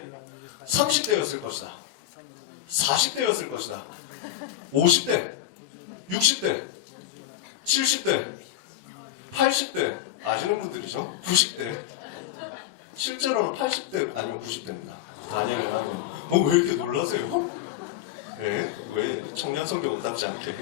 30대였을 것이다. 40대였을 것이다. 50대. 60대. 70대. 80대. 아시는 분들이죠? 90대. 실제로는 80대 아니면 90대입니다. 다니엘을 하면. 왜 이렇게 놀라세요? 네? 왜 청년 성경 온답지 않게?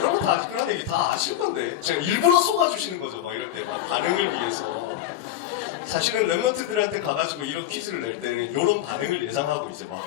그러면 다 그런 얘기 다 아실 건데 제가 일부러 속아주시는 거죠. 막 이럴 때 막 반응을 위해서. 사실은 랩런트들한테 가가지고 이런 퀴즈를 낼 때는 이런 반응을 예상하고 이제 막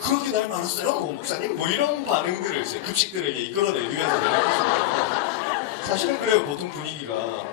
그렇게 날 많았어요? 목사님? 뭐 이런 반응들을 이제 급식들에게 이끌어내기 위해서 내는 거죠. 사실은 그래요. 보통 분위기가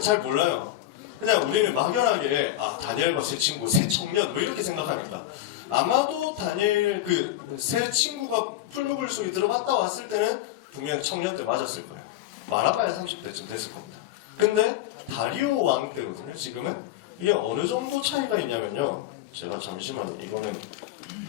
잘 몰라요. 그냥 우리는 막연하게 다니엘과 새 친구, 새 청년 뭐 이렇게 생각하니까 아마도 다니엘 그 새 친구가 풀무불 속에 들어갔다 왔을 때는 분명 청년 때 맞았을 거예요. 말아봐야 30대쯤 됐을 겁니다. 근데 다리오 왕 때거든요. 지금은 이게 어느 정도 차이가 있냐면요. 제가 잠시만 이거는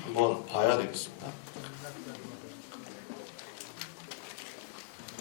한번 봐야 되겠습니다.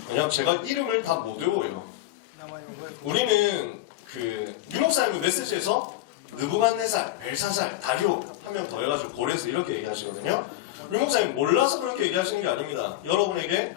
왜냐면 제가 이름을 다 못 외워요. 우리는 그 유목사님 메시지에서 느부갓네살, 벨사살, 다리오 한 명 더 해가지고 고레스 이렇게 얘기하시거든요. 유목사님 몰라서 그렇게 얘기하시는 게 아닙니다. 여러분에게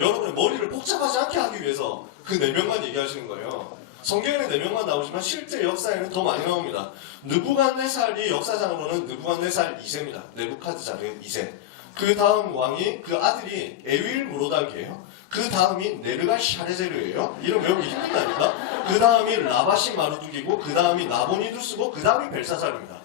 여러분의 머리를 복잡하지 않게 하기 위해서 그 4명만 얘기하시는 거예요. 성경에는 4명만 나오지만 실제 역사에는 더 많이 나옵니다. 느부갓네살이 역사상으로는 느부갓네살 2세입니다. 네부카드자르 2세. 그 다음 왕이 그 아들이 에윌 무로닥이에요. 그 다음이 네르갈 샤레제르예요. 이름 외우기 힘들다니까. 그 다음이 라바시 마르둑이고 그 다음이 나보니두스고 그 다음이 벨사살입니다.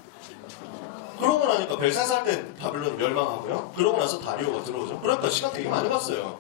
그러고 나니까 벨사살 때 바벨론 멸망하고요. 그러고 나서 다리오가 들어오죠. 그러니까 시간 되게 많이 갔어요.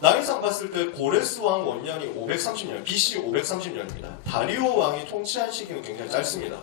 나이상 봤을 때 고레스 왕 원년이 530년, BC 530년입니다. 다리오 왕이 통치한 시기는 굉장히 짧습니다.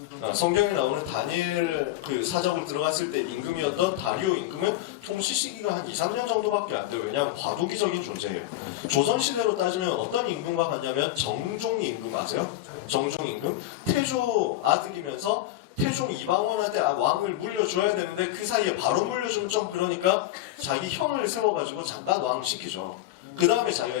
성경에 나오는 다니엘 그 사적을 들어갔을 때 임금이었던 다리오 임금은 통치 시기가 한 2, 3년 정도밖에 안 돼요. 왜냐하면 과도기적인 존재예요. 조선시대로 따지면 어떤 임금과 같냐면 정종 임금 아세요? 정종 임금? 태조 아들이면서 태종 이방원한테 왕을 물려줘야 되는데 그 사이에 바로 물려주면 좀 그러니까 자기 형을 세워가지고 잠깐 왕 시키죠. 그 다음에 자기가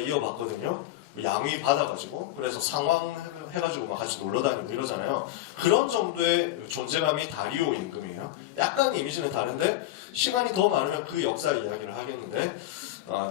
이어받거든요. 양위 받아가지고 그래서 상황 해가지고 막 같이 놀러다니고 이러잖아요. 그런 정도의 존재감이 다리오 임금이에요. 약간 이미지는 다른데 시간이 더 많으면 그 역사 이야기를 하겠는데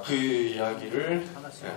그 이야기를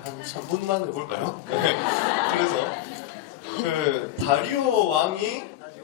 한 3분만 해볼까요? 그래서 그 다리오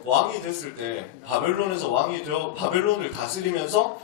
왕이 됐을 때 바벨론에서 왕이 되어 바벨론을 다스리면서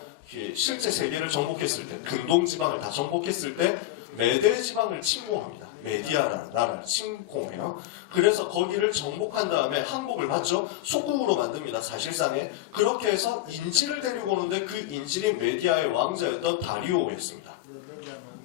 실제 세계를 정복했을 때 근동 지방을 다 정복했을 때 메데 지방을 침공합니다. 메디아라는 나라를 침공해요. 그래서 거기를 정복한 다음에 항복을 받죠. 속국으로 만듭니다. 사실상에. 그렇게 해서 인질을 데리고 오는데 그 인질이 메디아의 왕자였던 다리오였습니다.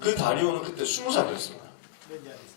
그 다리오는 그때 20살이었습니다.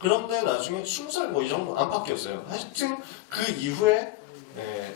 그런데 나중에 20살 뭐 이 정도 안팎이었어요. 하여튼 그 이후에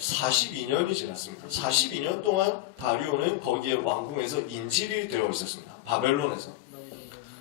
42년이 지났습니다. 42년 동안 다리오는 거기에 왕궁에서 인질이 되어 있었습니다. 바벨론에서.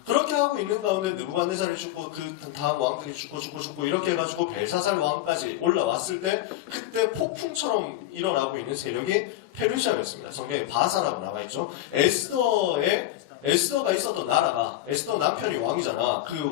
그렇게 하고 있는 가운데 느부갓네살이 죽고 그 다음 왕들이 죽고 이렇게 해가지고 벨사살 왕까지 올라왔을 때 그때 폭풍처럼 일어나고 있는 세력이 페르시아였습니다. 성경에 바사라고 나와있죠. 에스더가 있었던 나라가 에스더 남편이 왕이잖아. 그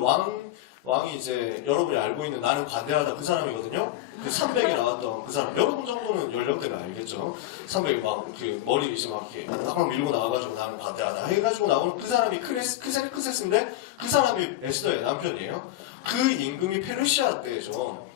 왕이 이제 여러분이 알고 있는 나는 관대하다 그 사람이거든요. 그 300에 나왔던 그 사람. 여러분 정도는 연령대가 알겠죠. 300이 막 그 머리 이제 막 이렇게 막 밀고 나와가지고 나는 관대하다 해가지고 나오는 그 사람이 크세스인데 그 사람이 에스더의 남편이에요. 그 임금이 페르시아 때죠.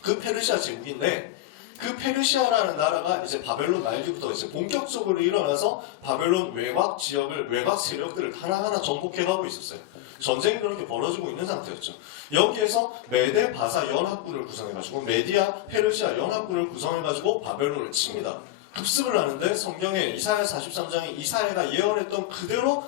그 페르시아 제국인데 그 페르시아라는 나라가 이제 바벨론 말기부터 이제 본격적으로 일어나서 바벨론 외곽 지역을 외곽 세력들을 하나하나 정복해가고 있었어요. 전쟁이 그렇게 벌어지고 있는 상태였죠. 여기에서 메데 바사 연합군을 구성해가지고 메디아 페르시아 연합군을 구성해가지고 바벨론을 칩니다. 급습을 하는데 성경에 이사야 43장에 이사야가 예언했던 그대로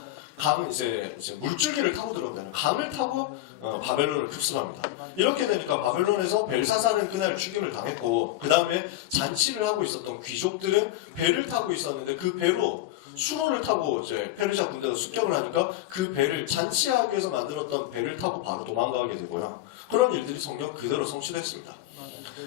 이제 물줄기를 타고 들어온다는 강을 타고 바벨론을 급습합니다. 이렇게 되니까 바벨론에서 벨사살은 그날 죽임을 당했고 그 다음에 잔치를 하고 있었던 귀족들은 배를 타고 있었는데 그 배로 수로를 타고 이제 페르시아 군대가 습격을 하니까 그 배를 잔치하기 위해서 만들었던 배를 타고 바로 도망가게 되고요. 그런 일들이 성경 그대로 성취됐습니다.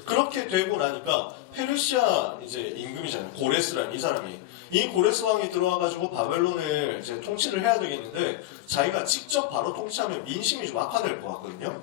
그렇게 되고 나니까 페르시아 이제 임금이잖아요. 고레스라는 이 사람이 이 고레스 왕이 들어와가지고 바벨론을 이제 통치를 해야 되겠는데 자기가 직접 바로 통치하면 민심이 좀 악화될 것 같거든요.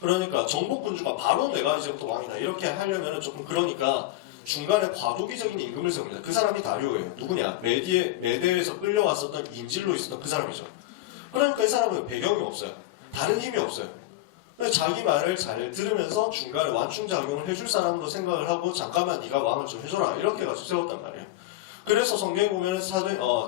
그러니까 정복군주가 바로 내가 이제부터 왕이다 이렇게 하려면 조금 그러니까 중간에 과도기적인 임금을 세웁니다. 그 사람이 다리오예요. 누구냐? 메데에서 끌려왔었던 인질로 있었던 그 사람이죠. 그러니까 이 사람은 배경이 없어요. 다른 힘이 없어요. 자기 말을 잘 들으면서 중간에 완충작용을 해줄 사람도 생각을 하고 잠깐만 네가 왕을 좀 해줘라 이렇게 해가지고 세웠단 말이에요. 그래서 성경에 보면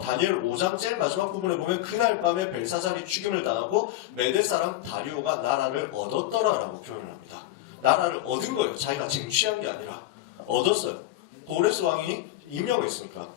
다니엘 5장 제일 마지막 부분에 보면 그날 밤에 벨사살이 죽임을 당하고 메데 사람 다리오가 나라를 얻었더라라고 표현을 합니다. 나라를 얻은 거예요. 자기가 쟁취한 게 아니라 얻었어요. 고레스 왕이 임명했으니까.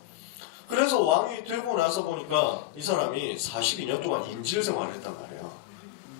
그래서 왕이 되고 나서 보니까 이 사람이 42년 동안 인질 생활을 했단 말이에요.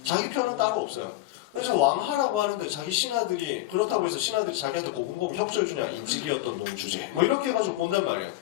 자기 편은 따로 없어요. 그래서 왕하라고 하는데 자기 신하들이 그렇다고 해서 신하들이 자기한테 고분고분 협조해주냐 인질이었던 놈 주제 뭐 이렇게 해가지고 본단 말이에요.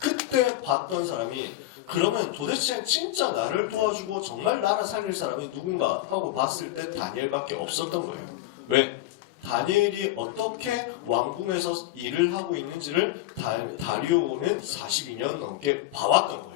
그때 봤던 사람이 그러면 도대체 진짜 나를 도와주고 정말 나라 살릴 사람이 누군가 하고 봤을 때 다니엘밖에 없었던 거예요. 왜? 다니엘이 어떻게 왕궁에서 일을 하고 있는지를 다리오는 42년 넘게 봐왔던 거예요.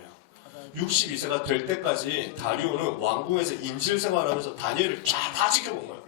62세가 될 때까지 다리오는 왕궁에서 인질 생활하면서 다니엘을 다 지켜본 거예요.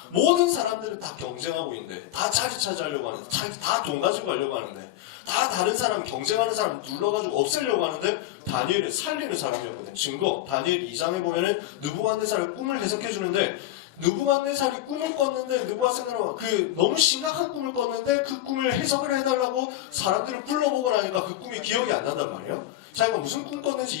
모든 사람들은 다 경쟁하고 있는데 다 자리 차지하려고 하는데 다 돈 가지고 가려고 하는데 다 다른 사람 경쟁하는 사람 눌러가지고 없애려고 하는데 다니엘을 살리는 사람이었거든요. 증거 다니엘 2장에 보면은 느부갓네살의 꿈을 해석해 주는데 느부갓네살이 꿈을 꿨는데 느부갓네살은 너무 심각한 꿈을 꿨는데 그 꿈을 해석을 해달라고 사람들을 불러보고 나니까 그 꿈이 기억이 안 난단 말이에요. 자기가 무슨 꿈 꿨는지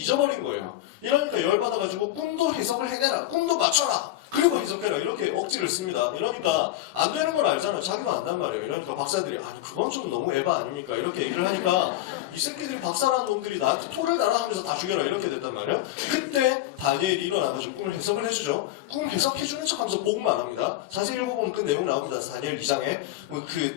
잊어버린 거예요. 이러니까 열받아가지고 꿈도 해석을 해내라, 꿈도 맞춰라, 그리고 해석해라, 이렇게 억지를 씁니다. 이러니까 안 되는 걸 알잖아요. 자기도 안단 말이에요. 이러니까 박사들이 아니 그건 좀 너무 에바 아닙니까? 이렇게 얘기를 하니까 이 새끼들이 박사라는 놈들이 나한테 토를 달아 하면서 다 죽여라 이렇게 됐단 말이에요. 그때 다니엘이 일어나가지고 꿈을 해석을 해주죠. 꿈 해석해주는 척하면서 복음만 합니다. 자세히 읽어보면 그 내용 나옵니다. 다니엘 2장에 그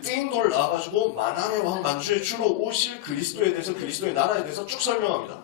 띵 돌 나와가지고 만왕의 왕 만주의 주로 오실 그리스도에 대해서, 그리스도의 나라에 대해서 쭉 설명합니다.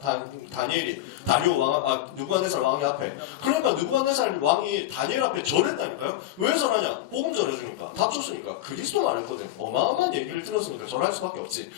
다니엘이 다리오 왕, 느부갓네살 왕이 앞에. 그러니까 느부갓네살 왕이 다니엘 앞에 절했다니까요. 왜 절하냐? 복음 전해주니까, 답 줬으니까. 그리스도 말했거든. 어마어마한 얘기를 들었으니까 절할 수밖에 없지.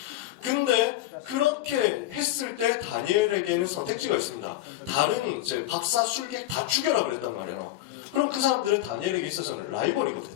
근데 그렇게 했을 때 다니엘에게는 선택지가 있습니다. 다른 이제 박사, 술객 다 죽여라 그랬단 말이에요. 그럼 그 사람들은 다니엘에게 있어서는 라이벌이거든.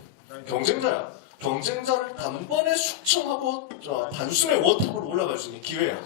경쟁자야. 경쟁자를 단번에 숙청하고 단숨에 원탑으로 올라갈 수 있는 기회야.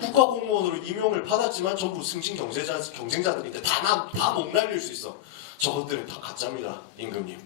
국가공무원으로 임용을 받았지만 전부 승진 경쟁자들인데 다 목 날릴 수 있어. 저것들은 다 가짜입니다, 임금님.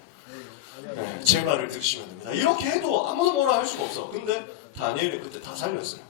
네, 제 말을 들으시면 됩니다. 이렇게 해도 아무도 뭐라 할 수가 없어. 근데 다니엘이 그때 다 살렸어요.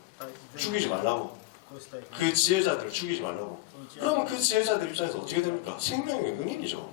죽이지 말라고. 그 지혜자들을 죽이지 말라고. 그러면 그 지혜자들 입장에서 어떻게 됩니까? 생명의 은인이죠.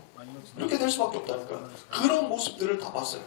이렇게 될 수밖에 없다니까. 그런 모습들을 다 봤어요.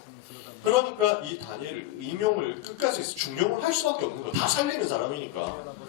그러니까 이 다니엘을 임용을 끝까지 해서 중용을 할 수밖에 없는 거예요. 다 살리는 사람이니까.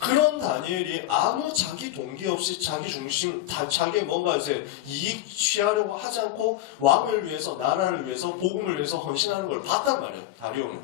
그런 다니엘이 아무 자기 동기 없이 자기 중심, 자기 뭔가 이제 이익 취하려고 하지 않고 왕을 위해서, 나라를 위해서, 복음을 위해서 헌신하는 걸 봤단 말이에요, 다리오는.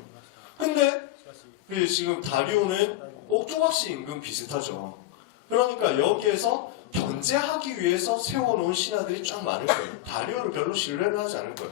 근데 지금 다리오는 옥조각시 임금 비슷하죠. 그러니까 여기에서 견제하기 위해서 세워놓은 신하들이 쫙 많을 거예요. 다리오를 별로 신뢰를 하지 않을 거예요.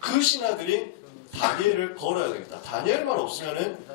그 신하들이 다니엘을 걸어야 되겠다. 다니엘만 없으면은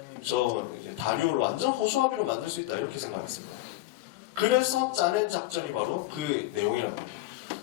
다리오를 완전 허수아비로 만들 수 있다, 이렇게 생각했습니다. 그래서 짜낸 작전이 바로 그 내용이란 말이에요.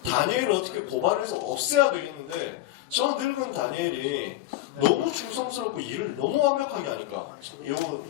다니엘을 어떻게 고발해서 없애야 되겠는데 저 늙은 다니엘이 너무 충성스럽고 일을 너무 완벽하게 하니까,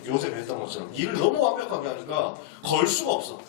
요셉이 했던 것처럼 일을 너무 완벽하게 하니까 걸 수가 없어.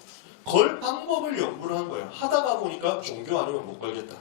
걸 방법을 연구를 한 거예요. 하다가 보니까 종교 아니면 못 걸겠다.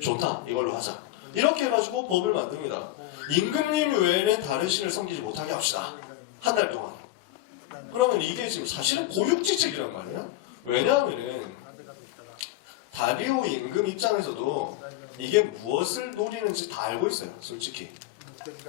좋다, 이걸로 하자. 이렇게 해가지고 법을 만듭니다. 임금님 외에는 다른 신을 섬기지 못하게 합시다. 한 달 동안. 그러면 이게 지금 사실은 고육지책이란 말이에요. 왜냐하면은 다리오 임금 입장에서도 이게 무엇을 노리는지 다 알고 있어요, 솔직히.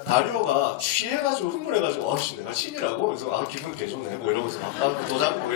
다리오가 취해가지고 흥분해가지고 아씨 내가 신이라고? 그래서 기분 개좋네 뭐 이러면서 막 도장 뭐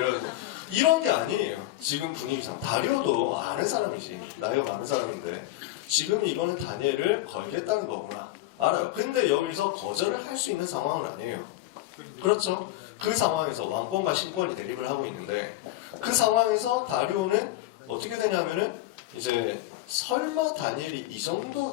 이런 게 아니에요. 지금 분위기상 다리오도 아는 사람이지, 나이가 많은 사람인데 지금 이거는 다니엘을 걸겠다는 거구나 알아요. 근데 여기서 거절을 할 수 있는 상황은 아니에요. 그렇죠? 그 상황에서 왕권과 신권이 대립을 하고 있는데 그 상황에서 다리오는 어떻게 되냐면은 이제 설마 다니엘이 이 정도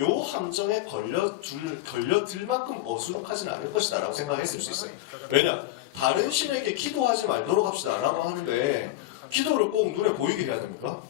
요 함정에 걸려들 만큼 어수룩하진 않을 것이다 라고 생각했을 수 있어요. 왜냐? 다른 신에게 기도하지 말도록 합시다 라고 하는데 기도를 꼭 눈에 보이게 해야 됩니까?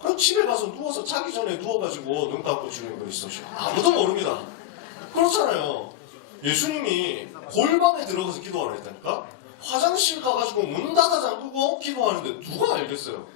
그럼 집에 가서 누워서 자기 전에 누워가지고 눈 감고 주는 거 있으셔. 아무도 모릅니다. 그렇잖아요. 예수님이 골방에 들어가서 기도하라 했다니까? 화장실 가가지고 문 닫아 잠그고 기도하는데 누가 알겠어요?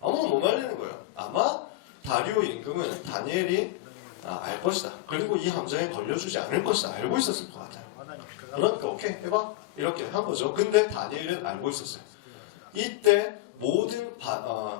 아무도 못 알리는 거예요. 아마 다리오 임금은 다니엘이 알 것이다. 그리고 이 함정에 걸려주지 않을 것이다. 알고 있었을 것 같아요. 그러니까 오케이 해봐 이렇게 한 거죠. 근데 다니엘은 알고 있었어요. 이때 모든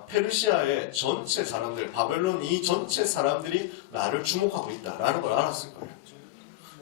페르시아의 전체 사람들, 바벨론 이 전체 사람들이 나를 주목하고 있다라는 걸 알았을 거예요.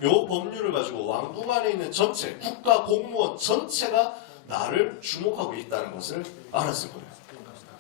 요 법률을 가지고 왕궁 안에 있는 전체 국가 공무원 전체가 나를 주목하고 있다는 것을 알았을 거예요.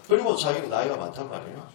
그리고 자기는 나이가 많단 말이에요.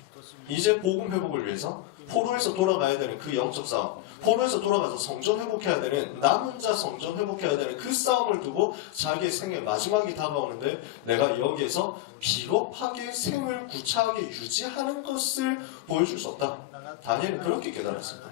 이제 복음 회복을 위해서 포로에서 돌아가야 되는 그 영적 싸움, 포로에서 돌아가서 성전 회복해야 되는, 남은 자 성전 회복해야 되는 그 싸움을 두고 자기의 생의 마지막이 다가오는데 내가 여기에서 비겁하게 생을 구차하게 유지하는 것을 보여줄 수 없다. 다니엘은 그렇게 깨달았습니다.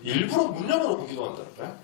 일부러 문 열어놓고 기도한다니까요.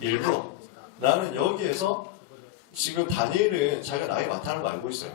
일부러. 나는 여기에서 지금 다니엘은 자기가 나이 많다는 거 알고 있어요.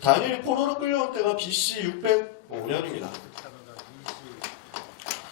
다니엘이 포로로 끌려온 때가 BC 605년입니다.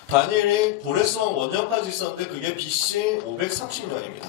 다니엘이 고레스왕 원년까지 있었는데 그게 BC 530년입니다.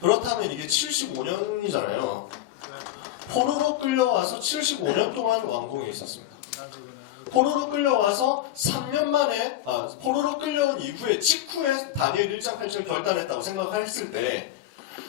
그렇다면 이게 75년이잖아요. 포로로 끌려와서 75년 동안 왕궁에 있었습니다. 포로로 끌려와서 3년 만에 포로로 끌려온 이후에 직후에 다니엘 1장 8절 결단했다고 생각했을 때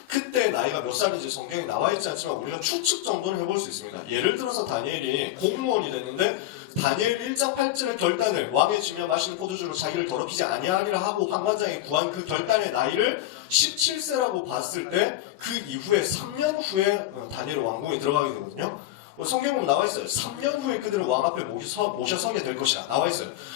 그때 나이가 몇 살인지 성경에 나와 있지 않지만 우리가 추측 정도는 해볼 수 있습니다. 예를 들어서 다니엘이 공무원이 됐는데 다니엘 1장 8절의 결단을 왕의 쥐며 마시는 포도주로 자기를 더럽히지 아니하리라 하고 환관장이 구한 그 결단의 나이를 17세라고 봤을 때 그 이후에 3년 후에 다니엘 왕궁에 들어가게 되거든요. 성경 보면 나와 있어요. 3년 후에 그들을 왕 앞에 모셔 서게 될 것이라 나와 있어요.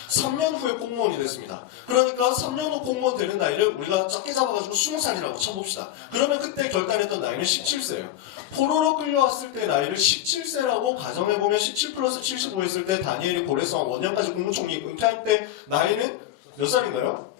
3년 후에 공무원이 됐습니다. 그러니까 3년 후 공무원 되는 나이를 우리가 적게 잡아가지고 20살이라고 쳐봅시다. 그러면 그때 결단했던 나이는 17세예요. 포로로 끌려왔을 때 나이를 17세라고 가정해보면 17 플러스 75 했을 때 다니엘이 고레스왕 원년까지 국무총리 은퇴할 때 나이는 몇 살인가요?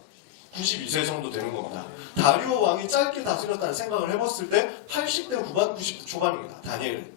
92세 정도 되는 겁니다. 다리오 왕이 짧게 다스렸다는 생각을 해봤을 때 80대 후반, 90대 초반입니다. 다니엘은.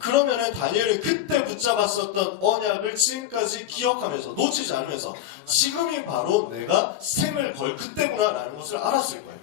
그러면은 다니엘은 그때 붙잡았었던 언약을 지금까지 기억하면서 놓치지 않으면서 지금이 바로 내가 생을 걸 그때구나라는 것을 알았을 거예요.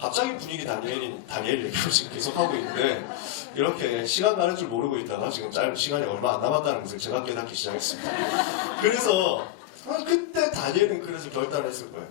갑자기 분위기 다니엘 얘기를 지금 계속 하고 있는데 이렇게 시간 가는 줄 모르고 있다가 지금 시간이 얼마 안 남았다는 것을 제가 깨닫기 시작했습니다. 그래서 그때 다니엘은 그래서 결단했을 거예요.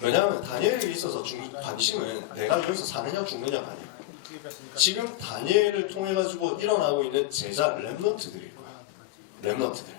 왜냐하면 다니엘에게 있어서 관심은 내가 여기서 사느냐 죽느냐가 아니에요. 지금 다니엘을 통해가지고 일어나고 있는 제자 렘넌트들일 거야. 렘넌트들.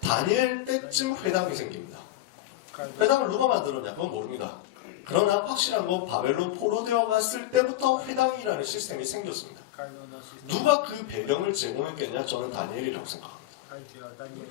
다니엘 때쯤 회당이 생깁니다. 회당을 누가 만들었냐? 그건 모릅니다. 그러나 확실한 건 바벨론 포로되어 갔을 때부터 회당이라는 시스템이 생겼습니다. 누가 그 배경을 제공했겠냐? 저는 다니엘이라고 생각합니다.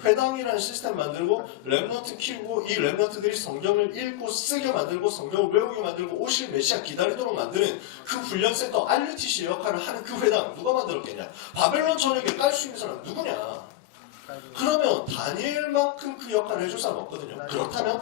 회당이라는 시스템 만들고 렘넌트 키우고 이 렘넌트들이 성경을 읽고 쓰게 만들고 성경을 외우게 만들고 오실 메시아 기다리도록 만드는 그 훈련센터 RUTC 역할을 하는 그 회당 누가 만들었겠냐? 바벨론 전역에 깔 수 있는 사람 누구냐? 그러면 다니엘만큼 그 역할을 해줄 사람 없거든요. 그렇다면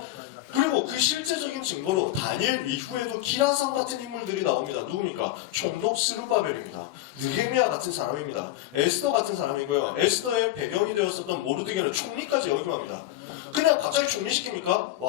그리고 그 실제적인 증거로 다니엘 이후에도 기라성 같은 인물들이 나옵니다. 누굽니까? 총독 스룹바벨입니다. 느헤미야 같은 사람입니다. 에스더 같은 사람이고요. 에스더의 배경이 되었었던 모르드게는 총리까지 역임합니다. 그냥 갑자기 총리 시킵니까?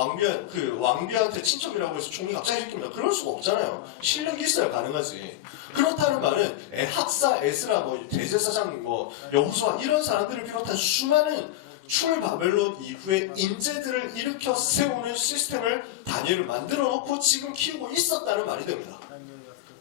왕비한테 친척이라고 해서 총리 갑자기 시킵니다. 그럴 수가 없잖아요. 실력이 있어야 가능하지. 그렇다는 말은 학사, 에스라, 대제사장, 여호수아 이런 사람들을 비롯한 수많은 출바벨론 이후에 인재들을 일으켜 세우는 시스템을 다니엘을 만들어 놓고 지금 키우고 있었다는 말이 됩니다.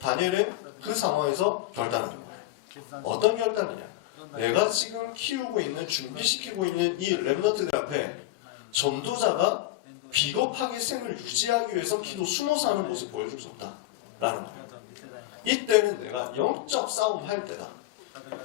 다니엘은 그 상황에서 결단하는 거예요. 어떤 결단이냐? 내가 지금 키우고 있는, 준비시키고 있는 이 렘넌트들 앞에 전도자가 비겁하게 생을 유지하기 위해서 기도 숨어서 하는 모습 보여줄 수 없다라는 거예요. 이때는 내가 영적 싸움 할 때다.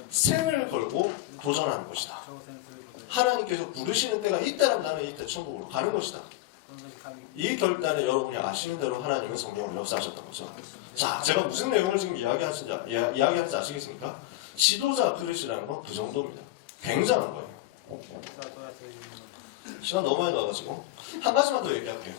생을 걸고 도전하는 것이다. 하나님께서 부르시는 때가 이때라면 나는 이때 천국으로 가는 것이다. 이 결단에 여러분이 아시는 대로 하나님은 성경으로 역사하셨던 거죠. 자, 제가 무슨 내용을 지금 이야기하는지 아시겠습니까? 지도자 그릇이라는 건 그 정도입니다. 굉장한 거예요. 시간 너무 많이 가가지고 한 가지만 더 얘기할게요.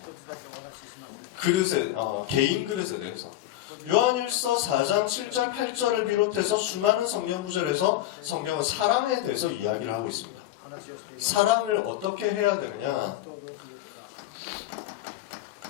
개인 그릇에 대해서. 요한일서 4장 7절 8절을 비롯해서 수많은 성경 구절에서 성경은 사랑에 대해서 이야기를 하고 있습니다. 사랑을 어떻게 해야 되느냐?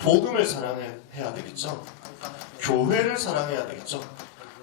복음을 사랑해야 되겠죠. 교회를 사랑해야 되겠죠.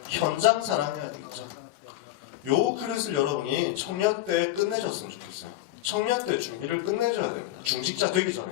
현장 사랑해야 되겠죠. 요 그릇을 여러분이 청년 때 끝내셨으면 좋겠어요. 청년 때 준비를 끝내줘야 됩니다. 중직자 되기 전에.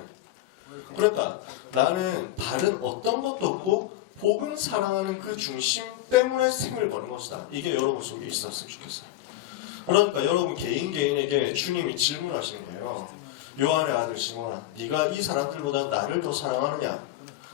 그러니까 나는 다른 어떤 것도 없고 복음 사랑하는 그 중심 때문에 생을 거는 것이다. 이게 여러분 속에 있었으면 좋겠어요. 그러니까 여러분 개인에게 주님이 질문하시는 거예요. 요한의 아들 시몬아, 네가 이 사람들보다 나를 더 사랑하느냐?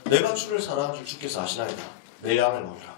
내가 주를 사랑한 줄 주께서 아시나이다. 내 양을 먹이라.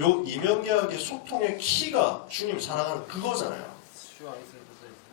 요 이명계약의 소통의 키가 주님 사랑하는 그거잖아요.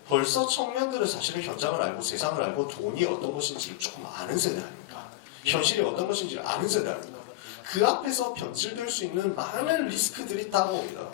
벌써 청년들은 사실은 현장을 알고 세상을 알고 돈이 어떤 것인지를 조금 아는 세대 아닙니까? 현실이 어떤 것인지를 아는 세대 아닙니까? 그 앞에서 변질될 수 있는 많은 리스크들이 다가옵니다.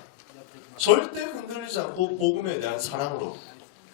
절대 흔들리지 않고 복음에 대한 사랑으로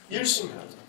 일심해야 돼요.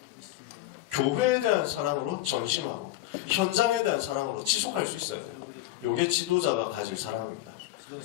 교회에 대한 사랑으로 전심하고 현장에 대한 사랑으로 지속할 수 있어야 돼요. 이게 지도자가 가질 사랑입니다.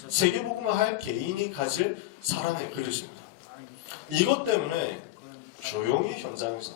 세계복음을 할 개인이 가질 사랑의 그릇입니다. 이것 때문에 조용히 현장에서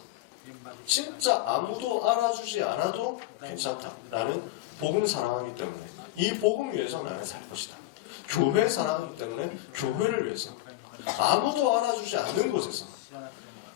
진짜 아무도 알아주지 않아도 괜찮다라는 복음 사랑하기 때문에 이 복음 위해서 나는 살 것이다. 교회 사랑하기 때문에 교회를 위해서 아무도 알아주지 않는 곳에서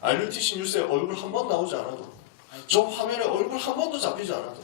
RUTC 뉴스에 얼굴 한 번 나오지 않아도, 저 화면에 얼굴 한 번도 잡히지 않아도,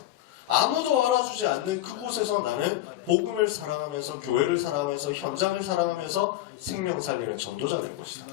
아무도 알아주지 않는 그곳에서 나는 복음을 사랑하면서 교회를 사랑하면서 현장을 사랑하면서 생명 살리는 전도자 될 것이다.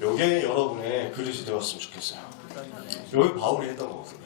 요게 여러분의 그릇이 되었으면 좋겠어요. 요게 바울이 했던 거거든요.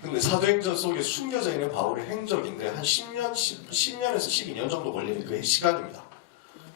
근데 사도행전 속에 숨겨져 있는 바울의 행적인데 한 10년에서 12년 정도 걸리는 그 시간입니다.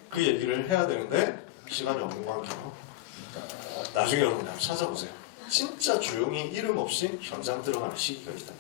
그 얘기를 해야 되는데 시간이 없는 관계로 나중에 여러분 한번 찾아보세요. 진짜 조용히 이름 없이 현장 들어가는 시기가 있다니까.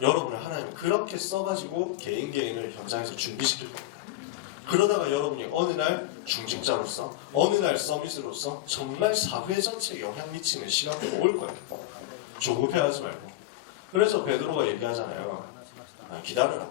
여러분을 하나님은 그렇게 써가지고 개인을 현장에서 준비시킬 겁니다. 그러다가 여러분이 어느 날 중직자로서, 어느 날 서밋으로서 정말 사회 전체에 영향 미치는 시간이 올 거예요. 조급해하지 말고. 그래서 베드로가 얘기하잖아요. 기다려라.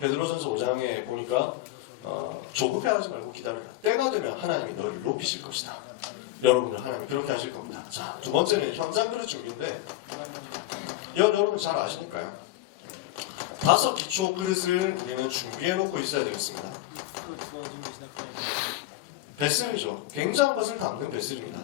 베드로전서 5장에 보니까 조급해하지 말고 기다려라. 때가 되면 하나님이 너를 높이실 것이다. 여러분을 하나님이 그렇게 하실 겁니다. 자, 두 번째는 현장 그릇 준비인데 여러분 잘 아시니까요. 5 기초 그릇을 우리는 준비해놓고 있어야 되겠습니다. 베슬이죠. 굉장한 것을 담는 베슬입니다.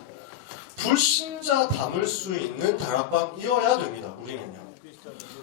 불신자 담을 수 있는 다락방이어야 됩니다. 우리는요.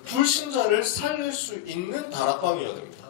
불신자를 살릴 수 있는 다락방이어야 됩니다.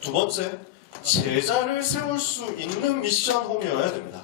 두 번째, 제자를 세울 수 있는 미션홈이어야 됩니다.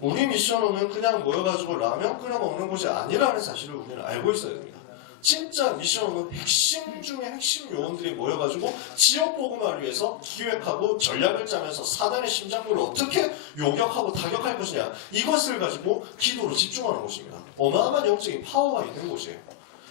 우리 미션홈은 그냥 모여가지고 라면 끓여 먹는 곳이 아니라는 사실을 우리는 알고 있어야 됩니다. 진짜 미션홈은 핵심 중에 핵심 요원들이 모여가지고 지역 복음화를 위해서 기획하고 전략을 짜면서 사단의 심장부를 어떻게 요격하고 타격할 것이냐, 이것을 가지고 기도로 집중하는 곳입니다. 어마어마한 영적인 파워가 있는 곳이에요.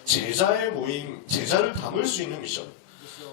제자의 모임, 제자를 담을 수 있는 미션.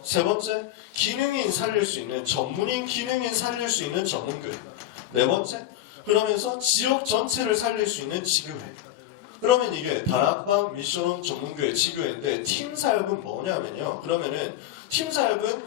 세 번째, 기능인 살릴 수 있는 전문인, 기능인 살릴 수 있는 전문교회. 네 번째, 그러면서 지역 전체를 살릴 수 있는 지교회. 그러면 이게 다락방, 미션홈, 전문교회, 지교회인데 팀 사역은 뭐냐면요. 그러면은 팀 사역은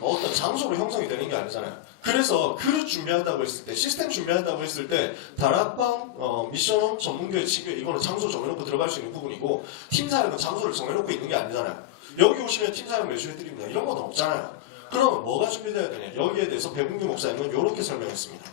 어떤 장소로 형성이 되는 게 아니잖아요. 그래서 그릇 준비한다고 했을 때, 시스템 준비한다고 했을 때 다락방, 미션홈, 전문교회, 지교회 이거는 장소 정해놓고 들어갈 수 있는 부분이고, 팀 사역은 장소를 정해놓고 있는 게 아니잖아요. 여기 오시면 팀 사역 매주 해드립니다. 이런 건 없잖아요. 그러면 뭐가 준비돼야 되냐? 여기에 대해서 배분규 목사님은 이렇게 설명했습니다.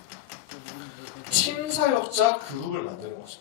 팀 사역자 그룹을 만드는 거죠.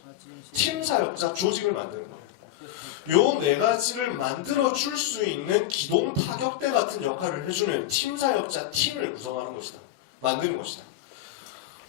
팀 사역자 조직을 만드는 거예요. 요 네 가지를 만들어 줄 수 있는 기동 타격대 같은 역할을 해주는 팀 사역자 팀을 구성하는 것이다. 만드는 것이다.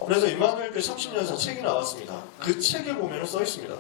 그래서 임마누엘교회 30년사 책이 나왔습니다. 그 책에 보면 써 있습니다.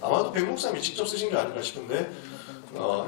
아마도 백 목사님이 직접 쓰신 게 아닌가 싶은데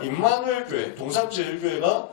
임마누엘교회 동산제일교회가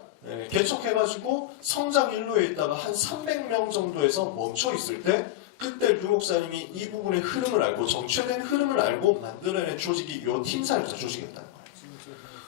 개척해가지고 성장 일로에 있다가 한 300명 정도에서 멈춰 있을 때 그때 류 목사님이 이 부분의 흐름을 알고 정체된 흐름을 알고 만들어낸 조직이 요 팀 사역자 조직이었다는 거예요.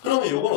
그러면 이걸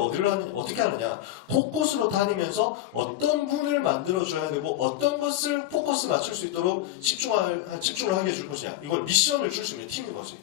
어떻게 하느냐? 곳곳으로 다니면서 어떤 분을 만들어줘야 되고 어떤 것을 포커스 맞출 수 있도록 집중을 하게 해줄 것이냐? 이걸 미션을 줄 수 있는 팀인 거지.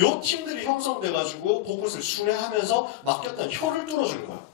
요 팀들이 형성돼가지고 그것을 순회하면서 맡겼던 혀를 뚫어주는 거야.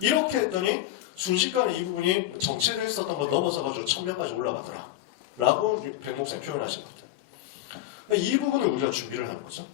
이렇게 했더니 순식간에 이 부분이 정체되어 있었던 거 넘어서가지고 1000명까지 올라가더라. 라고 백 목사님 표현하신 것 같아요. 이 부분을 우리가 준비를 하는 거죠.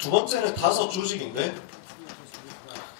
두 번째는 5 조직인데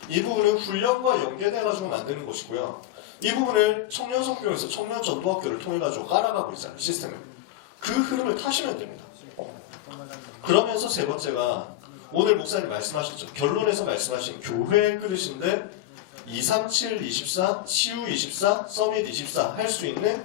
이 부분은 훈련과 연계돼가지고 만드는 것이고요. 이 부분을 청년선교에서 청년전도학교를 통해가지고 깔아가고 있잖아요. 시스템을. 그 흐름을 타시면 됩니다. 그러면서 세 번째가 오늘 목사님 말씀하셨죠. 결론에서 말씀하신 교회의 그릇인데 237, 24, 치유 24, 서밋 24 할 수 있는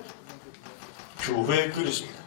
교회의 그릇입니다.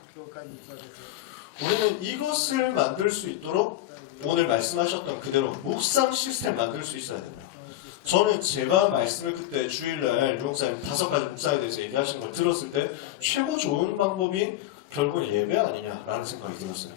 우리는 이것을 만들 수 있도록 오늘 말씀하셨던 그대로 묵상 시스템 만들 수 있어야 됩니다. 저는 제가 말씀을 그때 주일날 류 목사님 5가지 묵상에 대해서 얘기하신 걸 들었을 때 최고 좋은 방법이 결국은 예배 아니냐라는 생각이 들었어요.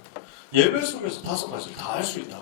예배 속에서 5가지를 다 할 수 있다.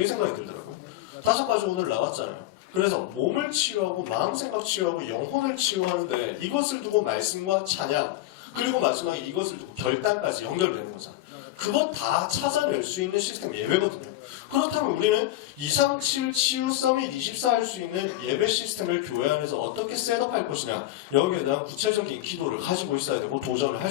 이 생각이 들더라고요. 5가지 오늘 나왔잖아요. 그래서 몸을 치유하고 마음 생각 치유하고 영혼을 치유하는데 이것을 두고 말씀과 찬양 그리고 마지막에 이것을 두고 결단까지 연결되는 거잖아요. 그거 다 찾아낼 수 있는 시스템 예배거든요. 그렇다면 우리는 237 치유 서밋 24 할 수 있는 예배 시스템을 교회 안에서 어떻게 셋업할 것이냐 여기에 대한 구체적인 기도를 가지고 있어야 되고 도전을 할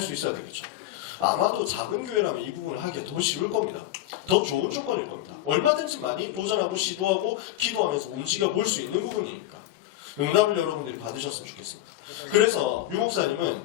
수 있어야 되겠죠. 아마도 작은 교회라면 이 부분을 하기가 더 쉬울 겁니다. 더 좋은 조건일 겁니다. 얼마든지 많이 도전하고 시도하고 기도하면서 움직여 볼 수 있는 부분이니까. 응답을 여러분들이 받으셨으면 좋겠습니다. 그래서 유 목사님은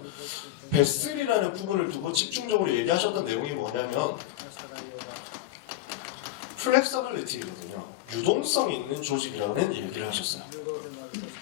베슬이라는 부분을 두고 집중적으로 얘기하셨던 내용이 뭐냐면 플렉서빌리티거든요. 유동성 있는 조직이라는 얘기를 하셨어요.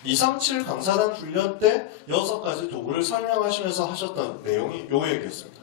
237 강사단 훈련 때 6가지 도구를 설명하시면서 하셨던 내용이 요 얘기였습니다.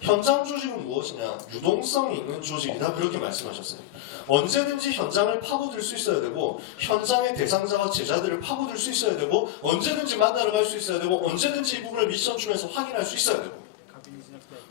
현장 조직은 무엇이냐? 유동성이 있는 조직이다. 그렇게 말씀하셨어요. 언제든지 현장을 파고들 수 있어야 되고 현장의 대상자와 제자들을 파고들 수 있어야 되고 언제든지 만나러 갈 수 있어야 되고 언제든지 이 부분을 미션 중에서 확인할 수 있어야 되고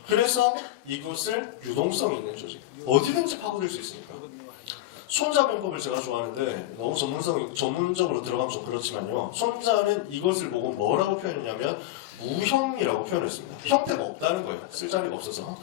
그래서 이것을 유동성 있는 조직 어디든지 파고들 수 있으니까 손자병법을 제가 좋아하는데 너무 전문적으로 들어가면 좀 그렇지만요. 손자는 이것을 보고 뭐라고 표현했냐면 무형이라고 표현했습니다. 형태가 없다는 거예요. 쓸 자리가 없어서.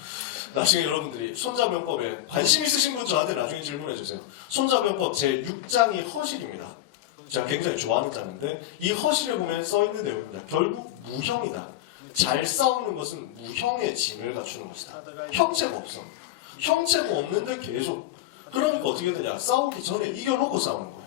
나중에 여러분들이 손자병법에 관심 있으신 분 저한테 나중에 질문해 주세요. 손자병법 제6장이 허실입니다. 제가 굉장히 좋아하는 장인데 이 허실에 보면 써있는 내용입니다. 결국 무형이다. 잘 싸우는 것은 무형의 짐을 갖추는 것이다. 형체가 없어. 형체가 없는데 계속 그러니까 어떻게 되냐? 싸우기 전에 이겨놓고 싸우는 거예요.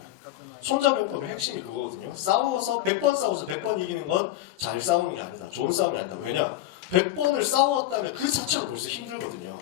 손자병법의 핵심이 그거거든요. 싸워서 100번 싸워서 100번 이기는 건 잘 싸우는 게 아니다. 좋은 싸움이 아니다. 왜냐? 100번을 싸웠다면 그 자체로 벌써 힘들거든요.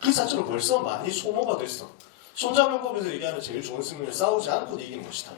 그 자체로 벌써 많이 소모가 됐어. 손자병법에서 얘기하는 제일 좋은 승리는 싸우지 않고 이기는 것이다.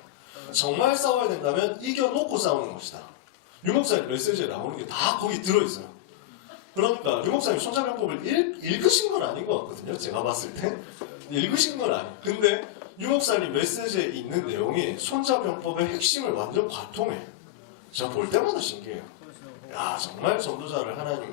정말 싸워야 된다면 이겨놓고 싸우는 것이다. 유 목사님 메시지에 나오는 게 다 거기 들어있어요. 그러니까 유 목사님 손자병법을 읽으신 건 아닌 것 같거든요. 제가 봤을 때. 읽으신 건 아니에요. 근데 유 목사님 메시지에 있는 내용이 손자병법의 핵심을 완전 관통해요. 제가 볼 때마다 신기해요. 야 정말 전도자를 하나님이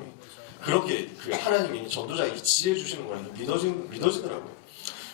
그렇게 하나님이 전도자에게 지혜 주시는 거라는 게 믿어지더라고요.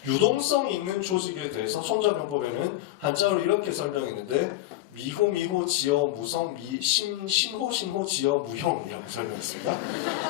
유동성 있는 조직에 대해서 손자병법에는 한자로 이렇게 설명했는데 미호 지어 무성 신호 지어 무형이라고 설명했습니다.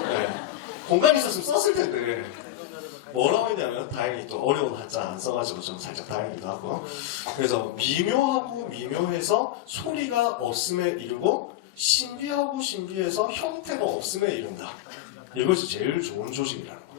네. 공간이 있었으면 썼을 텐데 뭐라고 했냐면 다행히 또 어려운 한자 안 써가지고 좀 살짝 다행이기도 하고 그래서 미묘하고 미묘해서 소리가 없음에 이르고 신비하고 신비해서 형태가 없음에 이른다. 이것이 제일 좋은 조직이라는 거.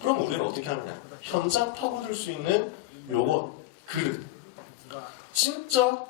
그럼 우리는 어떻게 하느냐? 현장 파고들 수 있는 요거 그릇. 진짜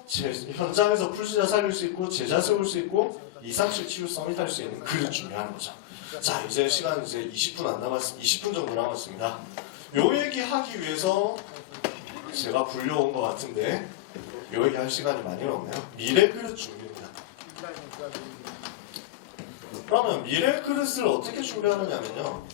현장에서 불신자 살릴 수 있고 제자 세울 수 있고 237 치유 서밋 할 수 있는 그릇 준비하는 거죠. 자 이제 시간 이제 20분 안 남았 20분 정도 남았습니다. 요 얘기 하기 위해서 제가 불려온 것 같은데 요 얘기 할 시간이 많이 없네요. 미래 그릇 준비입니다. 그러면 미래 그릇을 어떻게 준비하느냐면요.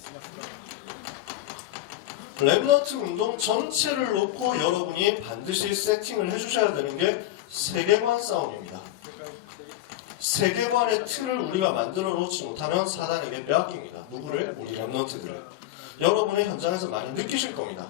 랩너트 운동 전체를 놓고 여러분이 반드시 세팅을 해주셔야 되는 게 세계관 싸움입니다. 세계관의 틀을 우리가 만들어 놓지 못하면 사단에게 빼앗깁니다. 누구를? 우리 랩너트들을. 여러분의 현장에서 많이 느끼실 겁니다.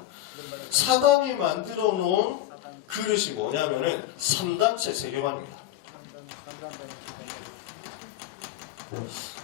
사단이 만들어 놓은 그릇이 뭐냐면은 3단체 세계관입니다.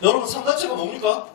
여러분 3단체가 뭡니까?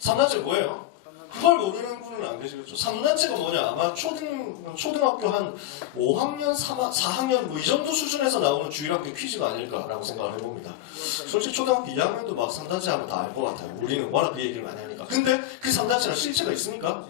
3단체가 뭐예요? 그걸 모르는 분은 안 계시겠죠. 3단체가 뭐냐? 아마 초등학교 한 5학년, 4학년 뭐 이 정도 수준에서 나오는 주일학교 퀴즈가 아닐까라고 생각을 해봅니다. 솔직히 초등학교 2학년도 막 3단체 하면 다 알 것 같아요. 우리는 워낙 그 얘기를 많이 하니까. 근데 그 3단체가 실체가 있습니까?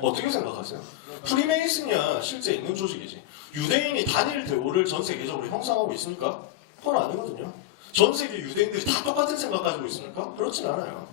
어떻게 생각하세요? 프리메이슨이야 실제 있는 조직이지. 유대인이 단일 대우를 전 세계적으로 형성하고 있습니까? 그건 아니거든요. 전 세계 유대인들이 다 똑같은 생각 가지고 있습니까? 그렇진 않아요.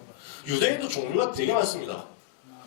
유대인도 종류가 되게 많습니다.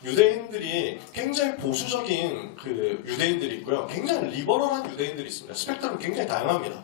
유대인들이 굉장히 보수적인 그 유대인들이 있고요. 굉장히 리버럴한 유대인들이 있습니다. 스펙트럼이 굉장히 다양합니다.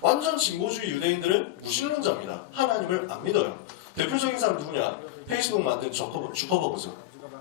완전 진보주의 유대인들은 무신론자입니다. 하나님을 안 믿어요. 대표적인 사람 누구냐? 페이스북 만든 주커버그죠.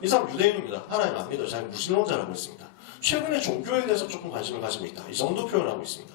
이 사람 유대인입니다. 하나님 안 믿어요. 자기 무신론자라고 했습니다. 최근에 종교에 대해서 조금 관심을 가지고 있다. 이 정도 표현하고 있습니다.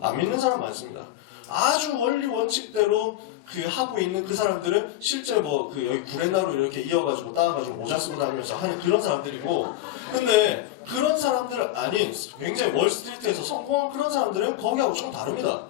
안 믿는 사람 많습니다. 아주 원리 원칙대로 하고 있는 그 사람들은 실제 여기 구레나루 이렇게 이어가지고 따가지고 모자 쓰고 다니면서 하는 그런 사람들이고, 근데 그런 사람들 아닌 굉장히 월스트리트에서 성공한 그런 사람들은 거기하고 좀 다릅니다.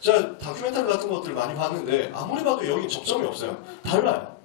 제가 다큐멘터리 같은 것들을 많이 봤는데 아무리 봐도 여기 접점이 없어요. 달라요.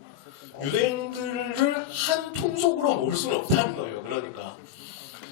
유대인들을 한 통속으로 모을 수는 없다는 거예요. 그러니까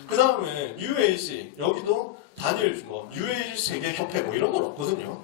그 다음에 UAC 여기도 단일 UAC 세계협회 이런 건 없거든요.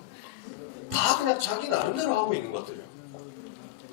다 그냥 자기 나름대로 하고 있는 것들이에요.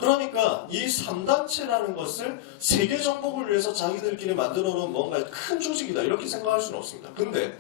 그러니까 이 3단체라는 것을 세계 정복을 위해서 자기들끼리 만들어 놓은 뭔가 큰 조직이다 이렇게 생각할 수는 없습니다. 근데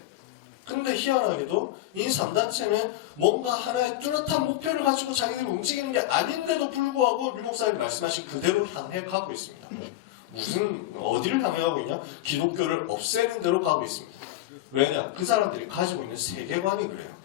근데 희한하게도 이 3단체는 뭔가 하나의 뚜렷한 목표를 가지고 자기들이 움직이는 게 아닌데도 불구하고 류 목사님이 말씀하신 그대로 향해 가고 있습니다. 무슨 어디를 향해 가고 있냐? 기독교를 없애는 대로 가고 있습니다. 왜냐? 그 사람들이 가지고 있는 세계관이 그래요.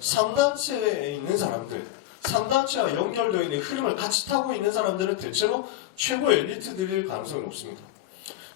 3단체에 있는 사람들, 3단체와 연결되어 있는 흐름을 같이 타고 있는 사람들은 대체로 최고 엘리트들일 가능성이 높습니다.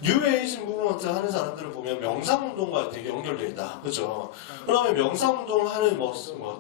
뉴에이지 무브먼트 하는 사람들을 보면 명상운동과 되게 연결되어 있다. 그죠? 그러면 명상운동을 하는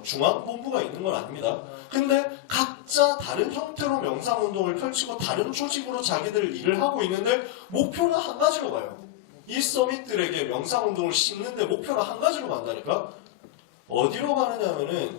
중앙본부가 있는 건 아닙니다. 근데 각자 다른 형태로 명상운동을 펼치고 다른 조직으로 자기들 일을 하고 있는데 목표는 한 가지로 가요. 이 서밋들에게 명상운동을 심는데 목표는 한 가지로 간다니까? 어디로 가느냐면은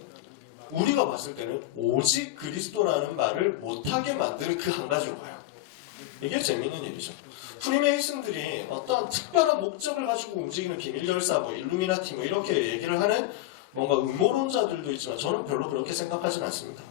우리가 봤을 때는 오직 그리스도라는 말을 못하게 만드는 그 한 가지로 가요. 이게 재밌는 일이죠. 프리메이슨들이 어떤 특별한 목적을 가지고 움직이는 비밀결사, 일루미나티 이렇게 얘기를 하는 뭔가 음모론자들도 있지만 저는 별로 그렇게 생각하진 않습니다.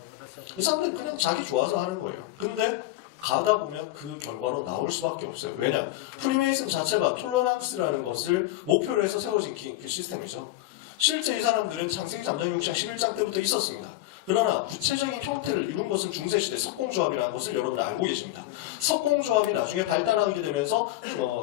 이 사람들은 그냥 자기 좋아서 하는 거예요. 근데 가다 보면 그 결과로 나올 수밖에 없어요. 왜냐? 프리메이슨 자체가 톨러랑스라는 것을 목표로 해서 세워진 그 시스템이죠. 실제 이 사람들은 창세기 3장, 6장, 11장 때부터 있었습니다. 그러나 구체적인 형태를 이룬 것은 중세시대 석공조합이라는 것을 여러분 알고 계십니다. 석공조합이 나중에 발달하게 되면서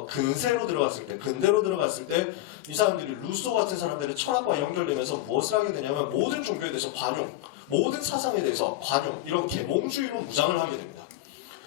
근대로 들어갔을 때 이 사람들이 루소 같은 사람들의 철학과 연결되면서 무엇을 하게 되냐면 모든 종교에 대해서 관용, 모든 사상에 대해서 관용, 이런 계몽주의로 무장을 하게 됩니다.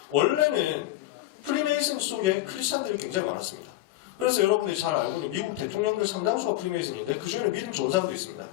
원래는 프리메이슨 속에 크리스찬들이 굉장히 많았습니다. 그래서 여러분들이 잘 알고 있는 미국 대통령들 상당수가 프리메이슨인데 그 중에는 믿음 좋은 사람도 있습니다.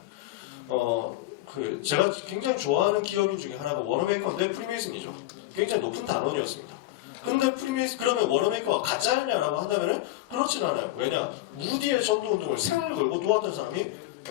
제가 굉장히 좋아하는 기업인 중에 하나가 워너메이커인데 프리메이슨이죠. 굉장히 높은 단원이었습니다. 근데 그러면 워너메이커가 가짜냐라고 한다면은 그렇진 않아요. 왜냐? 무디의 전도운동을 생을 걸고 도왔던 사람이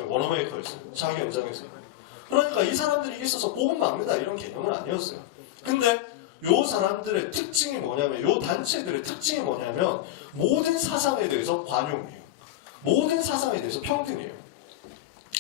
워너메이커였어요. 자기 연장에서. 그러니까 이 사람들이 있어서 복음 막는다 이런 개념은 아니었어요. 근데 요 사람들의 특징이 뭐냐면, 요 단체들의 특징이 뭐냐면 모든 사상에 대해서 관용이에요. 모든 사상에 대해서 평등이에요.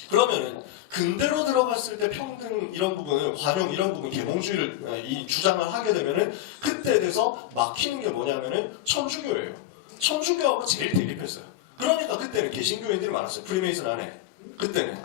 그러면은 근대로 들어갔을 때 평등 이런 부분은 관용 이런 부분 계몽주의를 이 주장을 하게 되면은 그때에 대해서 막히는 게 뭐냐면은 천주교예요. 천주교하고 제일 대립했어요. 그러니까 그때는 개신교인들이 많았어요. 프리메이슨 안에. 그때는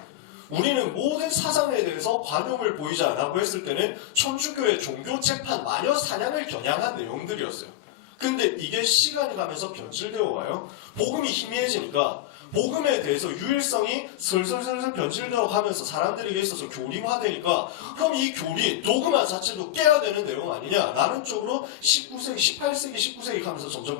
우리는 모든 사상에 대해서 관용을 보이자라고 했을 때는 천주교의 종교 재판 마녀 사냥을 겨냥한 내용들이었어요. 근데 이게 시간이 가면서 변질되어 와요. 복음이 희미해지니까 복음에 대해서 유일성이 슬슬 변질되어 가면서 사람들에게 있어서 교리화되니까 그럼 이 교리, 도그마 자체도 깨야 되는 내용 아니냐라는 쪽으로 19세기, 18세기, 19세기 가면서 점점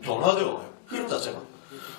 변화되어 와요. 흐름 자체가.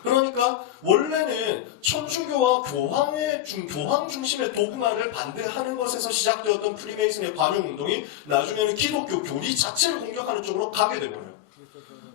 그러니까 원래는 천주교와 교황 중심의 도그마를 반대하는 것에서 시작되었던 프리메이슨의 관용운동이 나중에는 기독교 교리 자체를 공격하는 쪽으로 가게 되버려요.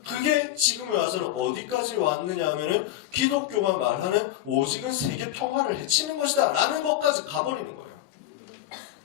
그게 지금에 와서는 어디까지 왔느냐 하면은 기독교가 말하는 오직은 세계 평화를 해치는 것이다 라는 것까지 가버리는 거예요.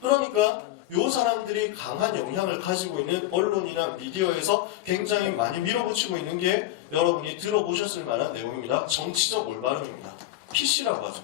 그러니까 요 사람들이 강한 영향을 가지고 있는 언론이나 미디어에서 굉장히 많이 밀어붙이고 있는 게 여러분이 들어보셨을 만한 내용입니다. 정치적 올바름입니다. PC라고 하죠.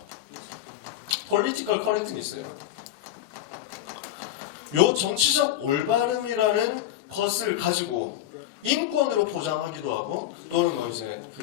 Political Correctness예요. 요 정치적 올바름이라는 것을 가지고 인권으로 포장하기도 하고 또는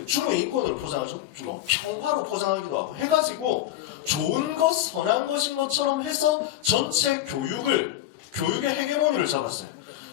주로 인권으로 포장하죠. 평화로 포장하기도 하고 해가지고 좋은 것, 선한 것인 것처럼 해서 전체 교육의 헤게모니를 잡았어요.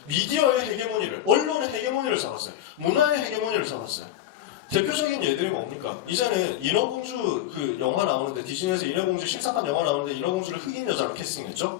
미디어의 헤게모니를, 언론의 헤게모니를 잡았어요. 문화의 헤게모니를 잡았어요. 대표적인 예들이 뭡니까? 이제는 인어공주 그 영화 나오는데 디즈니에서 인어공주 신사판 영화 나오는데 인어공주를 흑인 여자로 캐스팅했죠.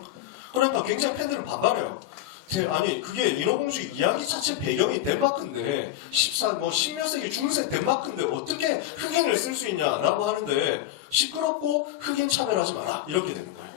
그러니까 굉장히 팬들은 반발해요. 아니 그게 인어공주 이야기 자체 배경이 덴마크인데 10몇 세기 중세 덴마크인데 어떻게 흑인을 쓸 수 있냐라고 하는데 시끄럽고 흑인 차별하지 마라 이렇게 되는 거예요.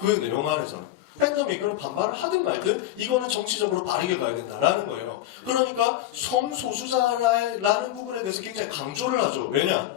그 내용 안에서는 팬덤이 그런 반발을 하든 말든 이거는 정치적으로 바르게 가야 된다라는 거예요. 그러니까 성소수자라는 부분에 대해서 굉장히 강조를 하죠. 왜냐?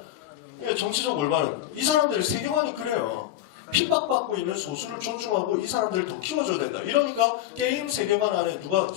정치적 올바름. 이 사람들의 세계관이 그래요. 핍박받고 있는 소수를 존중하고 이 사람들을 더 키워줘야 된다. 이러니까 게임 세계관 안에 누가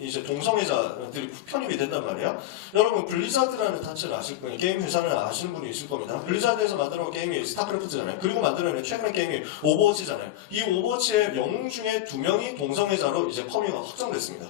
이제 동성애자들이 편입이 된단 말이야. 여러분 블리자드라는 단체를 아실 거예요. 게임 회사는 아시는 분이 있을 겁니다. 블리자드에서 만들어온 게임이 스타크래프트잖아요. 그리고 만들어낸 최근의 게임이 오버워치잖아요. 이 오버워치의 영웅 중에 2명이 동성애자로 이제 커밍가 확정됐습니다.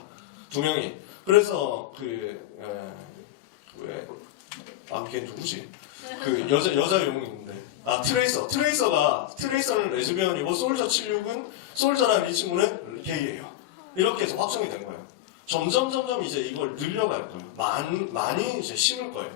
2명이. 그래서 그게 누구지? 그 여자 영웅이 있는데. 트레이서는 레즈비언이고 솔저 76은 솔저라는 이 친구는 게이예요. 이렇게 해서 확정이 된 거예요. 점점 이제 이걸 늘려갈 거예요. 많이 이제 심을 거예요.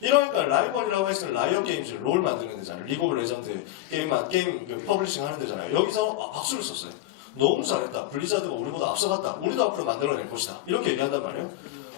이러니까 라이벌이라고 했을 때 라이엇 게임즈 롤 만드는 데잖아요. 리그 오브 레전드 게임 퍼블리싱 하는 데잖아요. 여기서 박수를 썼어요. 너무 잘했다. 블리자드가 우리보다 앞서갔다. 우리도 앞으로 만들어낼 것이다. 이렇게 얘기한단 말이에요.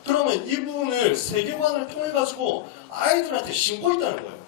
그러면 이 부분을 세계관을 통해 가지고 아이들한테 심고 있다는 거예요.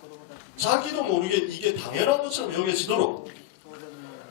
자기도 모르게 이게 당연한 것처럼 여겨지도록.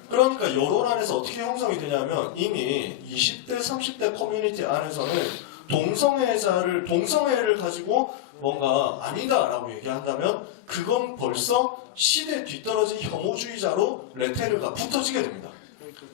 그러니까 여론 안에서 어떻게 형성이 되냐면 이미 20대, 30대 커뮤니티 안에서는 동성애를 가지고 뭔가 아니다라고 얘기한다면 그건 벌써 시대 뒤떨어진 혐오주의자로 레테르가 붙어지게 됩니다.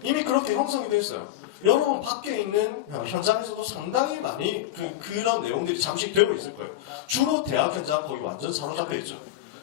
이미 그렇게 형성이 되어 있어요. 여러분 밖에 있는 현장에서도 상당히 많이 그런 내용들이 잠식되고 있을 거예요. 주로 대학 현장 거기 완전 사로잡혀 있죠.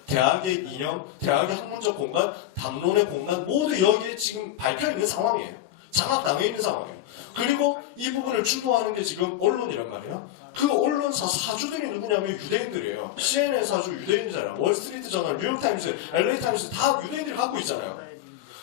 대학의 이념, 대학의 학문적 공간, 담론의 공간 모두 여기에 지금 밝혀 있는 상황이에요. 장악당해 있는 상황이에요. 그리고 이 부분을 주도하는 게 지금 언론이란 말이에요. 그 언론사 사주들이 누구냐면 유대인들이에요. CNN 사주 유대인이잖아요. 월스트리트 저널, 뉴욕타임스, LA타임스 다 유대인들이 갖고 있잖아요.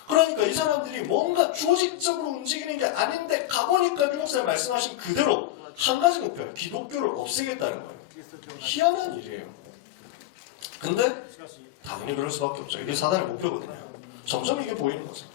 그러니까 이 사람들이 뭔가 조직적으로 움직이는 게 아닌데 가보니까 유목사님 말씀하신 그대로 한 가지 목표예요. 기독교를 없애겠다는 거예요. 희한한 일이에요. 근데 당연히 그럴 수밖에 없죠. 이게 사단의 목표거든요. 점점 이게 보이는 거죠.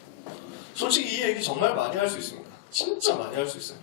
솔직히 이 얘기 정말 많이 할 수 있습니다. 진짜 많이 할 수 있어요.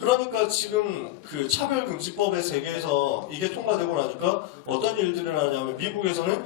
그러니까 지금 그 차별금지법의 세계에서 이게 통과되고 나니까 어떤 일들이 나냐면 미국에서는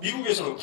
미국에서는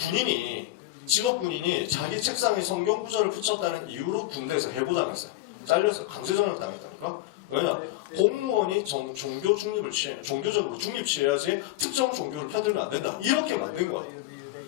직업 군인이 자기 책상에 성경 구절을 붙였다는 이유로 군대에서 해고당했어요. 잘려서 강제전역 당했다니까. 왜냐? 공무원이 종교적으로 중립 취해야지 특정 종교를 편들면 안 된다. 이렇게 만든 거야.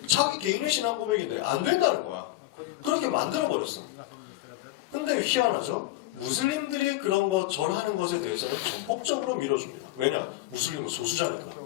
자기 개인의 신앙 고백인데 안 된다는 거야. 그렇게 만들어버렸어. 근데 희한하죠? 무슬림들이 그런 거 절하는 것에 대해서는 전폭적으로 밀어줍니다. 왜냐? 무슬림은 소수자니까.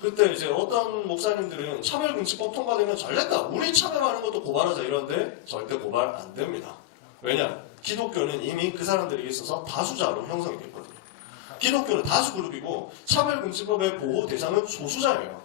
그때 이제 어떤 목사님들은 차별금지법 통과되면 잘됐다. 우리 차별하는 것도 고발하자 이러는데 절대 고발 안 됩니다. 왜냐? 기독교는 이미 그 사람들에게 있어서 다수자로 형성이 됐거든요. 기독교는 다수 그룹이고 차별금지법의 보호 대상은 소수자예요.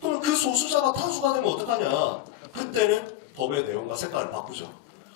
그럼 그 소수자가 다수가 되면 어떡하냐? 그때는 법의 내용과 색깔을 바꾸죠.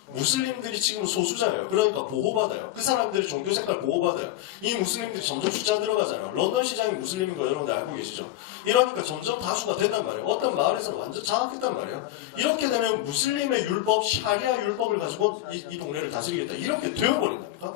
무슬림들이 지금 소수자예요. 그러니까 보호받아요. 그 사람들이 종교 색깔 보호받아요. 이 무슬림들이 점점 숫자 늘어가잖아요. 런던 시장이 무슬림인 거 여러분들 알고 계시죠? 이러니까 점점 다수가 된단 말이에요. 어떤 마을에서는 완전 장악했단 말이에요. 이렇게 되면 무슬림의 율법, 샤리아 율법을 가지고 이 동네를 다스리겠다. 이렇게 되어버린다니까?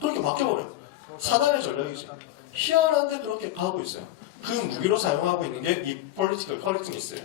그렇게 바뀌어버려요. 사단의 전략이지. 희한한데 그렇게 가고 있어요. 그 무기로 사용하고 있는 게 이 폴리티컬 커렉트니스예요.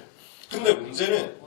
근데 문제는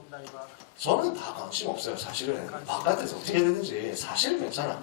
저는 다 관심 없어요. 사실은 바깥에서 어떻게 되는지 사실은 괜찮아.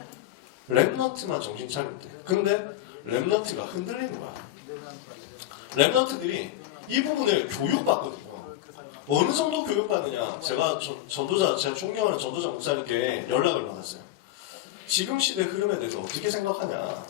랩넌트만 정신 차리면 돼. 근데 랩넌트가 흔들리는 거야. 랩넌트들이 이 부분을 교육받거든요. 어느 정도 교육받느냐. 제가 존경하는 전도자 목사님께 연락을 받았어요. 지금 시대 흐름에 대해서 어떻게 생각하냐.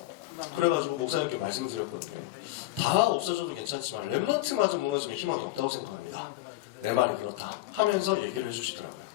그래가지고 목사님께 말씀을 드렸거든요. 다 없어져도 괜찮지만 랩넌트마저 무너지면 희망이 없다고 생각합니다. 내 말이 그렇다 하면서 얘기를 해주시더라고요.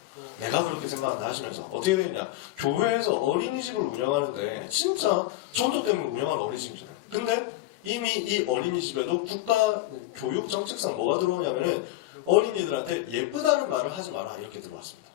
내가 그렇게 생각한다 하시면서 어떻게 되냐. 교회에서 어린이집을 운영하는데 진짜 전도 때문에 운영하는 어린이집이잖아요. 근데 이미 이 어린이집에도 국가 교육 정책상 뭐가 들어오냐면은 어린이들한테 예쁘다는 말을 하지 마라 이렇게 들어왔습니다.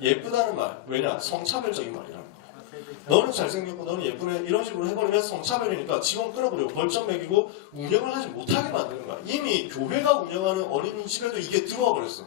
예쁘다는 말. 왜냐? 성차별적인 말이라는 거예요. 너는 잘생겼고 너는 예쁘네 이런 식으로 해버리면 성차별이니까 직원 끌어버리고 벌점 매기고 운영을 하지 못하게 만드는 거야. 이미 교회가 운영하는 어린이집에도 이게 들어와 버렸어.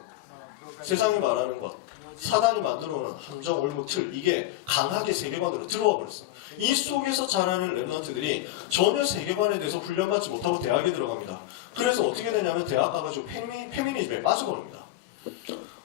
세상이 말하는 것, 사단이 만들어놓은 함정, 올무, 틀 이게 강하게 세계관으로 들어와 버렸어. 이 속에서 자라는 랩런트들이 전혀 세계관에 대해서 훈련받지 못하고 대학에 들어갑니다. 그래서 어떻게 되냐면 대학 가가지고 페미니즘에 빠져버립니다.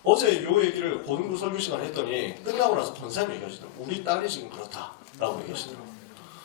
어제 요 얘기를 고등부 설교 시간에 했더니 끝나고 나서 권사님이 얘기하시더라고요. 우리 딸이 지금 그렇다라고 얘기하시더라고요.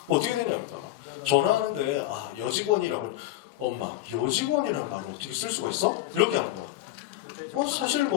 어떻게 되냐면 전화하는데 여직원이라고 엄마 여직원이라는 말을 어떻게 쓸 수가 있어? 이렇게 하는 거야. 사실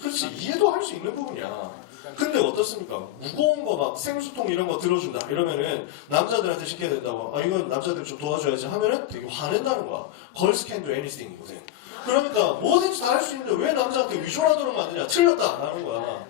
그렇지 이해도 할 수 있는 부분이야. 근데 어떻습니까? 무거운 거 막 생수통 이런 거 들어준다 이러면은 남자들한테 시켜야 된다고 이건 남자들 좀 도와줘야지 하면은 되게 화낸다는 거야. Girls can do anything이거든. 그러니까 뭐든지 다 할 수 있는데 왜 남자한테 위조하도록 만드냐. 틀렸다라는 거야.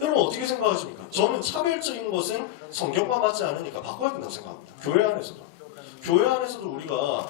여러분 어떻게 생각하십니까? 저는 차별적인 것은 성경과 맞지 않으니까 바꿔야 된다고 생각합니다. 교회 안에서도 우리가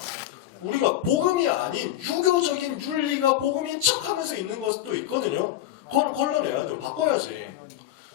우리가 복음이 아닌 유교적인 윤리가 복음인 척하면서 있는 것도 있거든요. 그건 걸러내야죠. 바꿔야지.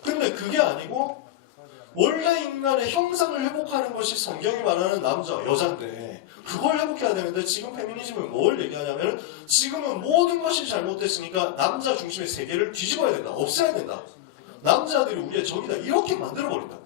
근데 그게 아니고 원래 인간의 형상을 회복하는 것이 성경이 말하는 남자, 여자인데 그걸 회복해야 되는데 지금 페미니즘은 뭘 얘기하냐면 지금은 모든 것이 잘못됐으니까 남자 중심의 세계를 뒤집어야 된다. 없애야 된다. 남자들이 우리의 적이다. 이렇게 만들어버린다.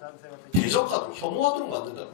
대적하도록, 혐오하도록 만든다.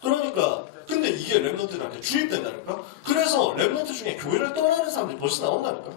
그러니까 근데 이게 랩런트들한테 주입된다니까. 그래서 랩런트 중에 교회를 떠나는 사람들이 벌써 나온다니까.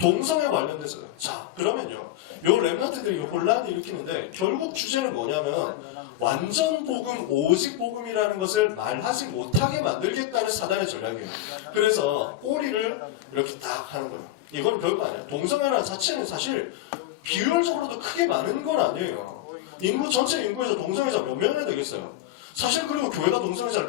동성애 관련돼서요. 자, 그러면요. 요 랩런트들이 혼란을 일으키는데 결국 주제는 뭐냐면 완전 복음, 오직 복음이라는 것을 말하지 못하게 만들겠다는 사단의 전략이에요. 그래서 꼬리를 이렇게 딱 하는 거예요. 이건 별거 아니야. 동성애라는 자체는 사실 비율적으로도 크게 많은 건 아니에요. 인구 전체 인구에서 동성애자 몇 명이나 되겠어요? 사실 그리고 교회가 동성애자를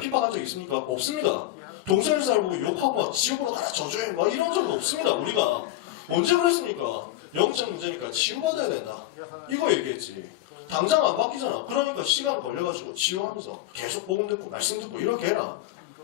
핍박한 적 있습니까? 없습니다. 동성애자를 보고 욕하고 막 지옥으로 가라 저주해 막 이런 적은 없습니다. 우리가 언제 그랬습니까? 영적 문제니까 치유받아야 된다. 이거 얘기했지. 당장 안 바뀌잖아. 그러니까 시간 걸려가지고 치유하면서 계속 복음 듣고 말씀 듣고 이렇게 해라.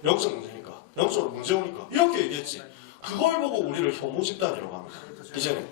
영적 문제니까. 영적으로 문제 오니까. 이렇게 얘기했지. 그걸 보고 우리를 혐오 집단이라고 합니다. 이제는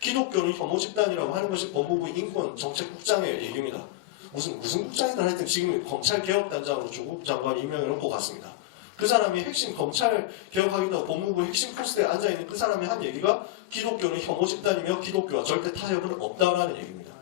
기독교는 혐오 집단이라고 하는 것이 법무부 인권정책국장의 얘기입니다. 무슨 국장이든 하여튼 지금 검찰개혁단장으로 조국 장관이 임명해놓고 갔습니다. 그 사람이 핵심 검찰 개혁하겠다고 법무부 핵심 포스트에 앉아있는 그 사람이 한 얘기가 기독교는 혐오 집단이며 기독교와 절대 타협은 없다라는 얘기입니다.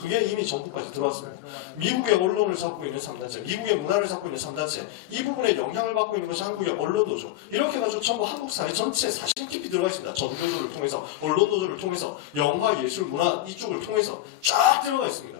그게 이미 전국까지 들어왔습니다. 미국의 언론을 잡고 있는 3단체, 미국의 문화를 잡고 있는 3단체, 이 부분에 영향을 받고 있는 것이 한국의 언론도죠. 이렇게 해가지고 전부 한국 사회 전체에 사실 깊이 들어가 있습니다. 전교조를 통해서, 언론도조를 통해서, 영화, 예술, 문화 이쪽을 통해서 쫙 들어가 있습니다.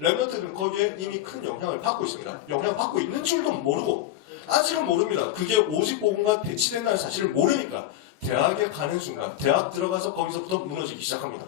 랩런트들은 거기에 이미 큰 영향을 받고 있습니다. 영향을 받고 있는 줄도 모르고 아직은 모릅니다. 그게 오직 복음과 대치된다는 사실을 모르니까 대학에 가는 순간 대학 들어가서 거기서부터 무너지기 시작합니다.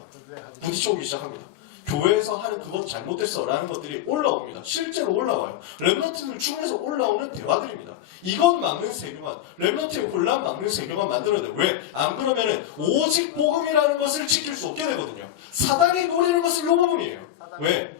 부딪혀오기 시작합니다. 교회에서 하는 그것 잘못됐어 라는 것들이 올라옵니다. 실제로 올라와요. 랩런트들 중에서 올라오는 대화들입니다. 이건 막는 세교만, 랩런트의 혼란 막는 세교만 만들어야 돼요. 왜? 안 그러면은 오직 복음이라는 것을 지킬 수 없게 되거든요. 사단이 노리는 것은 요 부분이에요. 왜?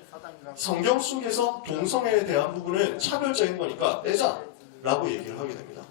성경 속에서 동성애에 대한 부분은 차별적인 거니까 빼자라고 얘기를 하게 됩니다.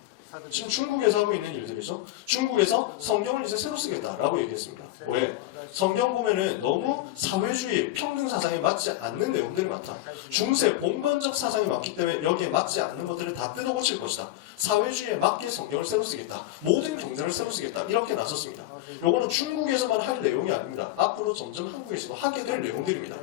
지금 중국에서 하고 있는 일들이죠. 중국에서 성경을 이제 새로 쓰겠다라고 얘기했습니다. 왜? 성경 보면은 너무 사회주의, 평등 사상에 맞지 않는 내용들이 많다. 중세, 봉건적 사상이 많기 때문에 여기에 맞지 않는 것들을 다 뜯어고칠 것이다. 사회주의에 맞게 성경을 새로 쓰겠다. 모든 경전을 새로 쓰겠다. 이렇게 나섰습니다. 요거는 중국에서만 할 내용이 아닙니다. 앞으로 점점 한국에서도 하게 될 내용들입니다.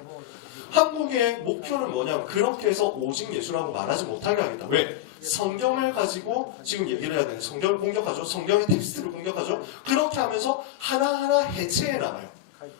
한국의 목표는 뭐냐면 그렇게 해서 오직 예수라고 말하지 못하게 하겠다. 왜? 성경을 가지고 지금 얘기를 해야 되는 성경을 공격하죠. 성경의 텍스트를 공격하죠. 그렇게 하면서 하나하나 해체해 나가요.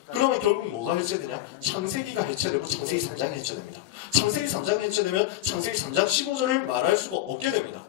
그러면 결국 뭐가 해체되냐? 창세기가 해체되고 창세기 3장이 해체됩니다. 창세기 3장이 해체되면 창세기 3장 15절을 말할 수가 없게 됩니다.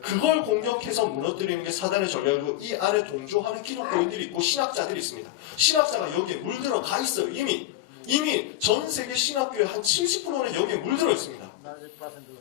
그걸 공격해서 무너뜨리는 게 사단의 전략이고 이 안에 동조하는 기독교인들이 있고 신학자들이 있습니다. 신학자가 여기에 물들어 가 있어요. 이미 전 세계 신학교의 한 70%는 여기에 물들어 있습니다.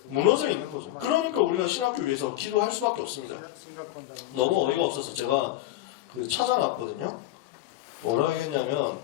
무너져 있는 거죠. 그러니까 우리가 신학교 위해서 기도할 수밖에 없습니다. 너무 어이가 없어서 제가 찾아놨거든요. 뭐라고 했냐면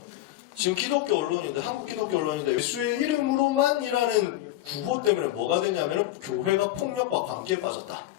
지금 기독교 언론인데 한국 기독교 언론인데 예수의 이름으로만이라는 구호 때문에 뭐가 되냐면 교회가 폭력과 관계에 빠졌다.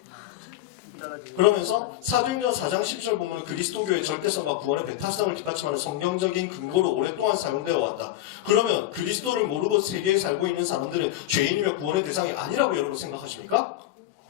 그러면서 사도행전 4장 10절 보면 그리스도교의 절대성과 구원의 배타성을 뒷받침하는 성경적인 근거로 오랫동안 사용되어 왔다. 그러면 그리스도를 모르고 세계에 살고 있는 사람들은 죄인이며 구원의 대상이 아니라고 여러분 생각하십니까?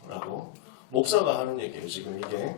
라고 목사가 하는 얘기예요. 지금 이게.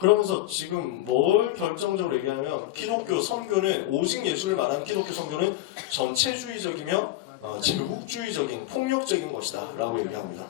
그러면서 지금 뭘 결정적으로 얘기하냐면 기독교 선교는 오직 예수를 말하는 기독교 선교는 전체주의적이며 제국주의적인 폭력적인 것이다 라고 얘기합니다.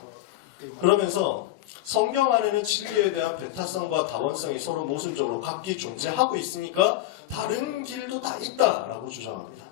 그러면서 성경 안에는 진리에 대한 배타성과 다원성이 서로 모순적으로 각기 존재하고 있으니까 다른 길도 다 있다라고 주장합니다.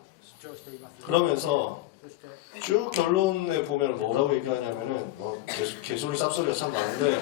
그러면서 쭉 결론에 보면 뭐라고 얘기하냐면은 개소리 쌉소리가 참 많은데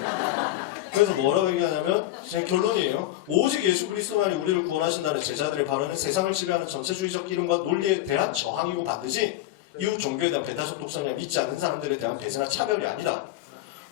그래서 뭐라고 얘기하냐면 제 결론이에요. 오직 예수 그리스도만이 우리를 구원하신다는 제자들의 발언은 세상을 지배하는 전체주의적 이론과 논리에 대한 저항이고 반드시 이웃 종교에 대한 배타적 독선이나 믿지 않는 사람들에 대한 배제나 차별이 아니다.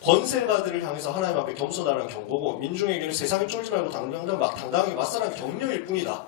권세가들을 향해서 하나님 앞에 겸손하라는 경고고 민중에게는 세상에 쫄지 말고 당당하게 맞서라는 격려일 뿐이다.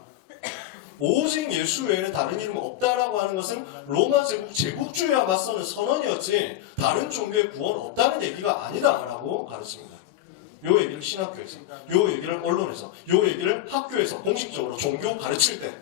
오직 예수 외에는 다른 이름은 없다라고 하는 것은 로마 제국주의와 맞서는 선언이었지 다른 종교의 구원 없다는 얘기가 아니다라고 가르칩니다. 요 얘기를 신학교에서, 요 얘기를 언론에서, 요 얘기를 학교에서 공식적으로 종교 가르칠 때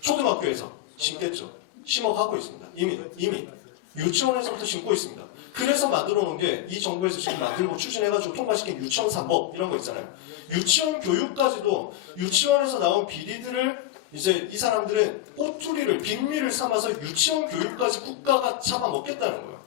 초등학교에서 심겠죠. 심어가고 있습니다. 이미 유치원에서부터 심고 있습니다. 그래서 만들어 놓은 게 이 정부에서 지금 만들고 추진해가지고 통과시킨 유치원 3법 이런 거 있잖아요. 유치원 교육까지도 유치원에서 나온 비리들을 이제 이 사람들은 꼬투리를 빅미를 삼아서 유치원 교육까지 국가가 잡아먹겠다는 거예요.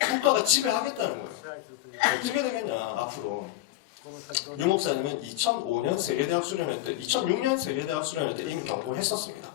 국가가 지배하겠다는 거예요. 어떻게 되겠냐 앞으로. 유 목사님은 2005년 세계대학 수련회 때, 2006년 세계대학 수련회 때 이미 경고했었습니다.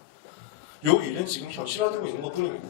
요 일은 지금 현실화되고 있는 것뿐입니다.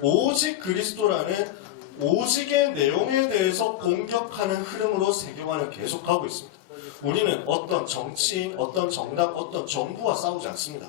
오직 그리스도라는 오직의 내용에 대해서 공격하는 흐름으로 세계관을 계속하고 있습니다. 우리는 어떤 정치인, 어떤 정당, 어떤 정부와 싸우지 않습니다.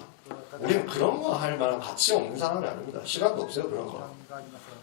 우리는 그런 거 할 만한 가치 없는 사람이 아닙니다. 시간도 없어요 그런 거.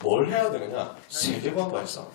뭘 해야 되느냐? 세계관과의 싸움.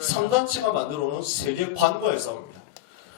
3단체가 만들어놓은 세계관과의 싸움입니다.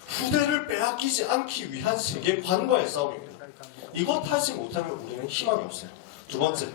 후대를 빼앗기지 않기 위한 세계관과의 싸움입니다. 이것 하지 못하면 우리는 희망이 없어요. 두 번째,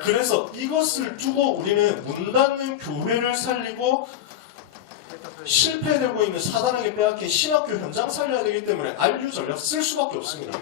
그래서 이것을 두고 우리는 문 닫는 교회를 살리고 실패되고 있는 사단에게 빼앗긴 신학교 현장 살려야 되기 때문에 안류 전략 쓸 수밖에 없습니다.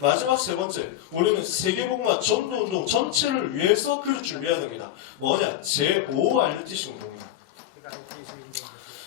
마지막 세 번째, 우리는 세계복음화 전도운동 전체를 위해서 그를 준비해야 됩니다. 뭐냐? 제5 RUTC 운동입니다.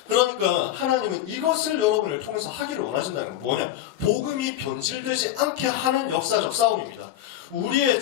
그러니까 하나님은 이것을 여러분을 통해서 하기를 원하신다는 건 뭐냐? 복음이 변질되지 않게 하는 역사적 싸움입니다. 우리의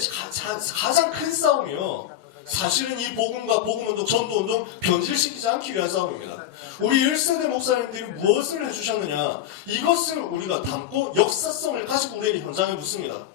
가장 큰 싸움이요. 사실은 이 복음과 복음운동, 전도운동 변질시키지 않기 위한 싸움입니다. 우리 1세대 목사님들이 무엇을 해주셨느냐? 이것을 우리가 담고 역사성을 가지고 우리의 현장에 묻습니다.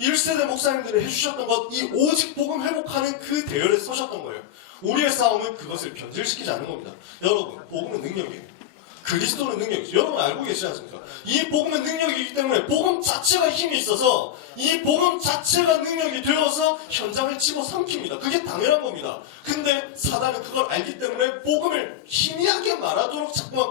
1세대 목사님들이 해주셨던 것, 이 오직 복음 회복하는 그 대열에 서셨던 거예요. 우리의 싸움은 그것을 변질시키지 않는 겁니다. 여러분, 복음은 능력이에요. 그리스도는 능력이죠. 여러분 알고 계시지 않습니까? 이 복음은 능력이기 때문에 복음 자체가 힘이 있어서 이 복음 자체가 능력이 되어서 현장을 집어삼킵니다. 그게 당연한 겁니다. 근데 사단은 그걸 알기 때문에 복음을 희미하게 말하도록 자꾸만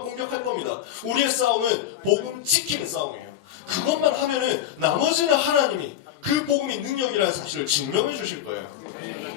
공격할 겁니다. 우리의 싸움은 복음 지키는 싸움이에요. 그것만 하면은 나머지는 하나님이 그 복음이 능력이라는 사실을 증명해 주실 거예요.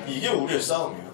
이게 우리의 싸움이에요.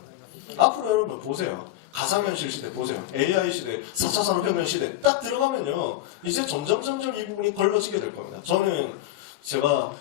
앞으로 여러분 보세요. 가상현실 시대 보세요. AI 시대, 4차 산업혁명 시대 딱 들어가면요. 이제 점점 이 부분이 걸러지게 될 겁니다. 저는 제가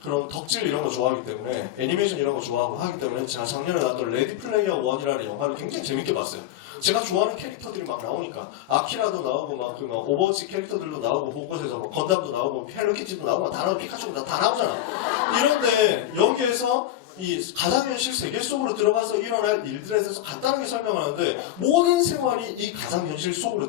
그런 덕질 이런 거 좋아하기 때문에 애니메이션 이런 거 좋아하고 하기 때문에 제가 작년에 나왔던 레디 플레이어 1이라는 영화를 굉장히 재밌게 봤어요. 제가 좋아하는 캐릭터들이 막 나오니까 아키라도 나오고 막 오버워치 캐릭터들도 나오고 곳곳에서 뭐 건담도 나오고 헬로키티도 나오고 다 나오고 피카츄도 다 나오잖아. 이런데 여기에서 이 가상현실 세계 속으로 들어가서 일어날 일들에 대해서 간단하게 설명하는데 모든 생활이 이 가상현실 속으로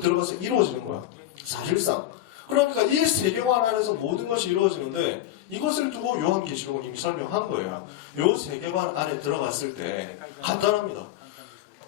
들어가서 이루어지는 거야. 사실상. 그러니까 이 세계관 안에서 모든 것이 이루어지는데 이것을 두고 요한계시록은 이미 설명한 거예요. 요 세계관 안에 들어갔을 때 간단합니다.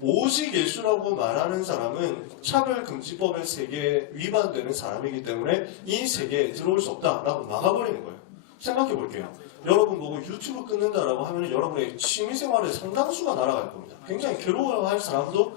오직 예수라고 말하는 사람은 차별금지법의 세계에 위반되는 사람이기 때문에 이 세계에 들어올 수 없다라고 막아버리는 거예요. 생각해 볼게요. 여러분 보고 유튜브 끊는다라고 하면 여러분의 취미생활의 상당수가 날아갈 겁니다. 굉장히 괴로워할 사람도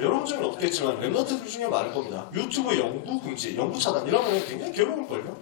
여러분 중에는 없겠지만 랩너트들 중에 많을 겁니다. 유튜브 영구 금지, 영구 차단 이러면 굉장히 괴로울걸요.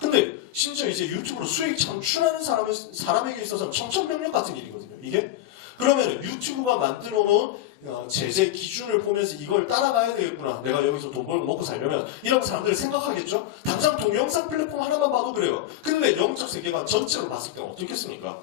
근데 심지어 이제 유튜브로 수익 창출하는 사람에게 있어서는 청천벽력 같은 일이거든요. 이게 그러면 유튜브가 만들어 놓은 제재 기준을 보면서 이걸 따라가야 되겠구나. 내가 여기서 돈 벌고 먹고 살려면 이런 사람들이 생각하겠죠? 당장 동영상 플랫폼 하나만 봐도 그래요. 근데 영적 세계관 전체로 봤을 때 어떻겠습니까?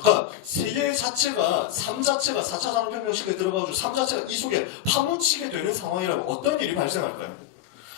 그러니까 세계 자체가 삶 자체가 4차 산업혁명 시대에 들어가가지고 삶 자체가 이 속에 파묻히게 되는 상황이라면 어떤 일이 발생할까요?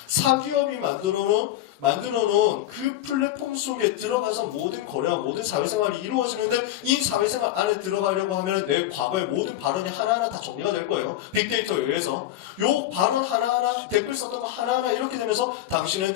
사기업이 만들어 놓은 그 플랫폼 속에 들어가서 모든 거래와 모든 사회생활이 이루어지는데 이 사회생활 안에 들어가려고 하면 내 과거의 모든 발언이 하나하나 다 정리가 될 거예요. 빅데이터에 의해서. 요 발언 하나하나, 댓글 썼던 거 하나하나 이렇게 되면서 당신은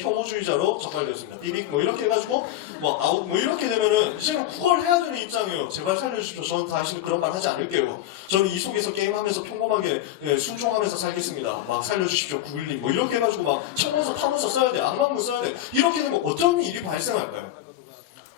혐오주의자로 적발되었습니다. 삐빅 뭐 이렇게 해가지고 뭐 아웃 뭐 이렇게 되면은 이제는 그걸 해야 되는 입장이에요. 제발 살려주십시오. 저는 다시는 그런 말 하지 않을게요. 저는 이 속에서 게임하면서 평범하게 순종하면서 살겠습니다. 막 살려주십시오. 911 뭐 이렇게 해가지고 막 청문서 파문서 써야 돼. 악망문 써야 돼. 이렇게 되면 어떤 일이 발생할까요?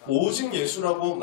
오직 예수라고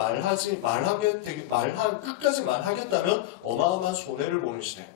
끝까지 말하겠다면 어마어마한 손해를 보는 시대.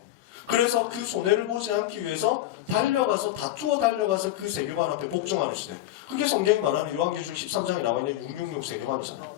그래서 그 손해를 보지 않기 위해서 다투어 달려가서 그 세계관 앞에 복종하는 시대. 그게 성경이 말하는 요한계시록 13장에 나와 있는 666 세계관이잖아요.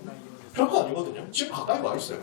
별거 아니거든요. 지금 가까이 와 있어요.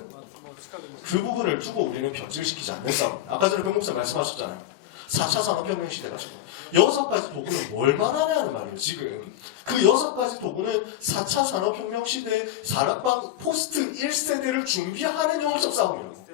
그 부분을 두고 우리는 변질시키지 않는 싸움. 아까 전에 변 목사 말씀하셨잖아요. 4차 산업혁명 시대가 지금 6가지 도구는 뭘 말하냐는 말이에요. 지금 그 6가지 도구는 4차 산업혁명 시대의 산업방 포스트 1세대를 준비하는 영역적 싸움이라고.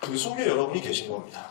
그 속에 여러분이 계신 겁니다.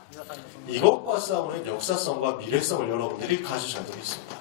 이것과 싸우는 역사성과 미래성을 여러분들이 가지셔야 되겠습니다.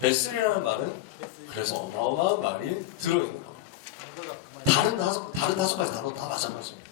베슬이라는 말은 그래서 어마어마한 말이 들어있는 겁니다. 다른 다섯 가지 단어 다 마찬가지입니다.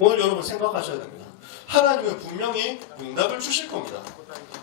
오늘 여러분 생각하셔야 됩니다. 하나님은 분명히 응답을 주실 겁니다.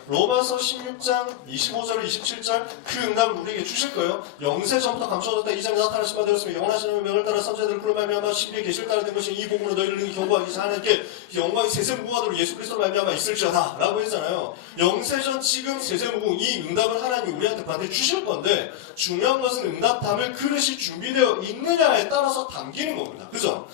로마서 16장 25절 27절 그 응답을 우리에게 주실 거예요. 영세 전부터 감춰졌다 이전에 나타나신 바 되었으며 영원하시는 명을 따라 선지자들을 부르 말미암아 신비의 계시를 따라 된 것이 이 복음으로 너희를 능히 경고하기 위해서 하나님께 영광이 세세무궁하도록 예수 그리스도로 말미암아 있을지어다 라고 했잖아요. 영세전 지금 세세무궁 이 응답을 하나님이 우리한테 반드시 주실 건데 중요한 것은 응답 담을 그릇이 준비되어 있느냐에 따라서 담기는 겁니다. 그죠?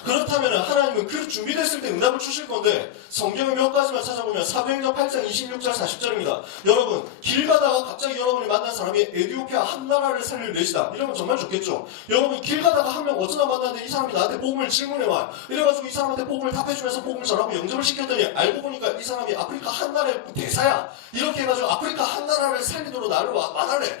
그렇다면 하나님은 그릇 준비됐을 때 응답을 주실 건데 성경의 몇 가지만 찾아보면 사도행전 8장 26절 40절입니다. 여러분 길 가다가 갑자기 여러분이 만난 사람이 에티오피아 한 나라를 살릴 내시다 이러면 정말 좋겠죠. 여러분이 길 가다가 한 명 어쩌다 만났는데 이 사람이 나한테 복음을 질문해와 이래가지고 이 사람한테 복음을 답해주면서 복음을 전하고 영접을 시켰더니 알고 보니까 이 사람이 아프리카 한 나라의 대사야. 이렇게 해가지고 아프리카 한 나라를 살리도록 나를 와달래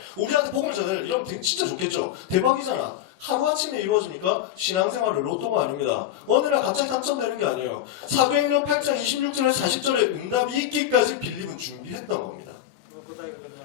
우리한테 복음을 전해 이러면 진짜 좋겠죠. 대박이잖아. 하루아침에 이루어지니까 신앙생활은 로또가 아닙니다. 어느 날 갑자기 당첨되는 게 아니에요. 사도행전 8장 26절에 40절에 응답이 있기까지 빌립은 준비했던 겁니다.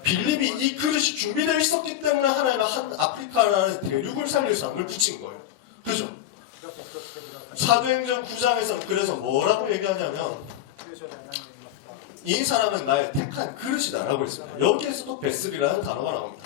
빌립이 이 그릇이 준비되어 있었기 때문에 하나님은 한 아프리카라는 대륙을 살릴 사람을 붙인 거예요. 그죠? 사도행전 9장에서는 그래서 뭐라고 얘기하냐면 이 사람은 나의 택한 그릇이다 라고 했습니다. 여기에서도 베슬이라는 단어가 나옵니다.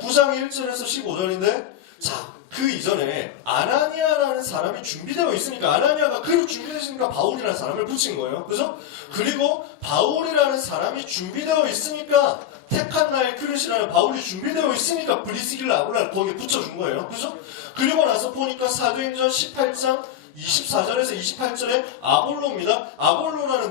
9장 1절에서 15절인데 자, 그 이전에 아나니아라는 사람이 준비되어 있으니까 아나니아가 그릇 준비되어 바울이라는 사람을 붙인 거예요. 그죠? 그리고 바울이라는 사람이 준비되어 있으니까 택한 나의 그릇이라는 바울이 준비되어 있으니까 브리스길라 아굴라를 거기에 붙여준 거예요. 그죠? 그리고 나서 보니까 사도행전 18장 24절에서 28절에 아볼로입니다. 아볼로라는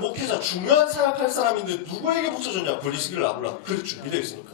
목회자 중요한 사역할 사람인데 누구에게 붙여줬냐? 브리스길라 아굴라. 그릇 준비되어 있으니까.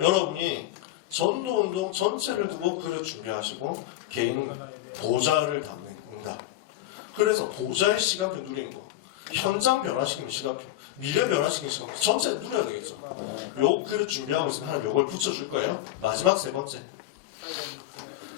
여러분이 전도운동 전체를 두고 그릇 준비하시고 개인 보좌를 담는 응답. 그래서 보좌의 시간표 누리는 거. 현장 변화시키는 시간표. 미래 변화시키는 시간표. 전체 누려야 되겠죠. 요 그릇 준비하고 있으면 하나님 요걸 붙여줄 거예요. 마지막 세 번째.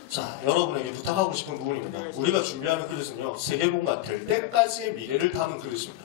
자, 여러분에게 부탁하고 싶은 부분입니다. 우리가 준비하는 그릇은요. 세계복음화 될 때까지의 미래를 담은 그릇입니다.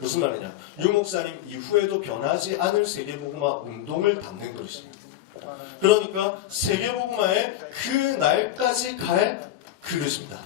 무슨 말이냐. 유 목사님 이후에도 변하지 않을 세계복음화 운동을 담는 그릇입니다. 그러니까 세계복음화의 그 날까지 갈 그릇입니다.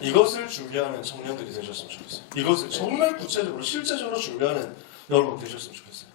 이것을 준비하는 청년들이 되셨으면 좋겠어요. 이것을 정말 구체적으로 실제적으로 준비하는 여러분 되셨으면 좋겠어요.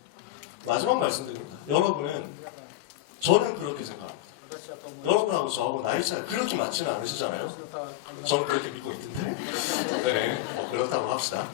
마지막 말씀드립니다. 여러분은 저는 그렇게 생각합니다. 여러분하고 저하고 나이 차이 그렇게 많지는 않으시잖아요. 저는 그렇게 믿고 있던데. 네, 그렇다고 합시다.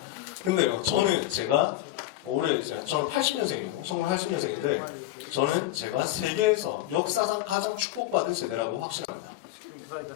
근데요, 저는 제가 올해 저는 80년생이고 1980년생인데 저는 제가 세계에서 역사상 가장 축복받은 세대라고 확신합니다.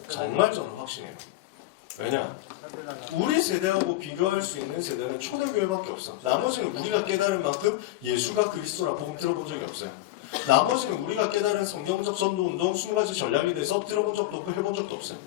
정말 저는 확신해요. 왜냐? 우리 세대하고 비교할 수 있는 세대는 초대교회밖에 없어. 나머지는 우리가 깨달은 만큼 예수가 그리스도라 복음 들어본 적이 없어요. 나머지는 우리가 깨달은 성경적 전도운동 20가지 전략에 대해서 들어본 적도 없고 해본 적도 없어요.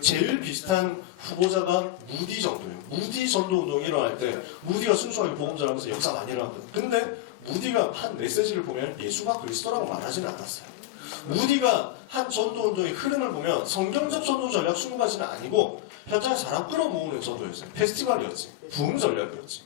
제일 비슷한 후보자가 무디 정도예요. 무디 전도운동이 일어날 때 무디가 순수하게 복음 전하면서 역사 많이 일어났거든요. 근데 무디가 한 메시지를 보면 예수가 그리스도라고 말하지는 않았어요. 무디가 한 전도운동의 흐름을 보면 성경적 전도 전략 20가지는 아니고 현장에 사람 끌어모으는 전도였어요. 페스티벌이었지. 부흥 전략이었지.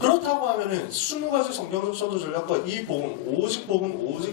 그렇다고 하면은 20가지 성경적 전도 전략과 이 복음, 오직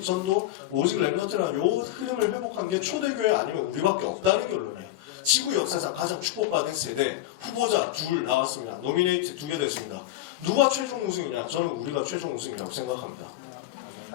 전도, 오직 렘넌트라는 요 흐름을 회복한 게 초대교회 아니면 우리밖에 없다는 결론이에요. 지구 역사상 가장 축복받은 세대 후보자 둘 나왔습니다. 노미네이트 2개 됐습니다. 누가 최종 우승이냐? 저는 우리가 최종 우승이라고 생각합니다.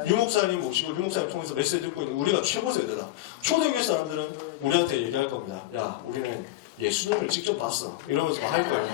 유 목사님 모시고 유 목사님 통해서 메시지 듣고 있는 우리가 최고 세대다. 초대교회 사람들은 우리한테 얘기할 겁니다. 야, 우리는 예수님을 직접 봤어. 이러면서 할 거예요.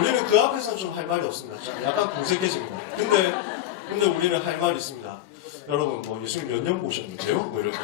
우리는 그 앞에서는 좀 할 말이 없습니다. 약간 공색해집니다. 근데 우리는 할 말이 있습니다. 여러분, 뭐 예수님 몇 년 보셨는데요? 뭐 이렇게.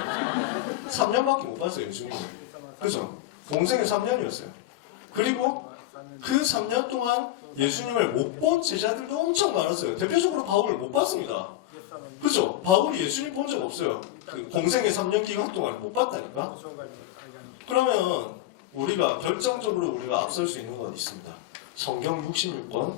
3년밖에 못 봤어요, 예수님을. 그죠? 공생에 3년이었어요. 그리고 그 3년 동안 예수님을 못 본 제자들도 엄청 많았어요. 대표적으로 바울을 못 봤습니다. 그죠? 바울이 예수님 본 적 없어요. 그 공생의 3년 기간 동안 못 봤다니까? 그러면 우리가 결정적으로 우리가 앞설 수 있는 건 있습니다. 성경 66권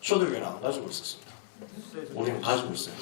초대교회는 안 가지고 있었습니다. 우리는 가지고 있어요.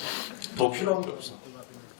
더 필요한 게 없어.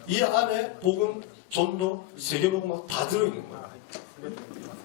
이 안에 복음, 전도, 세계복음 다 들어있는 거야.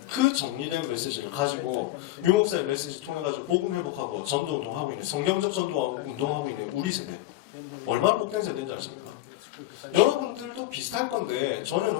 그 정리된 메시지를 가지고 유목사의 메시지 통해 가지고 복음 회복하고 전도 운동하고 있는 성경적 전도 운동하고 있는 우리 세대 얼마나 복된 세대인지 아십니까? 여러분들도 비슷할 건데 저는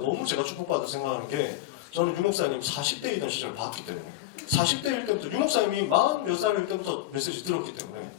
너무 제가 축복받아 생각하는 게 저는 유목사님 40대이던 시절을 봤기 때문에 40대일 때부터 유목사님이 40 몇 살일 때부터 메시지 들었기 때문에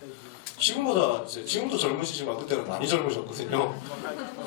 지금보다 지금도 젊으시지만 그때는 많이 젊으셨거든요.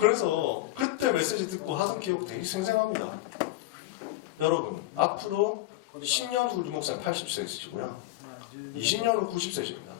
그래서 그때 메시지 듣고 하던 기억 되게 생생합니다. 여러분 앞으로 10년 후 유목사님 80세이시고요. 20년 후 90세십니다.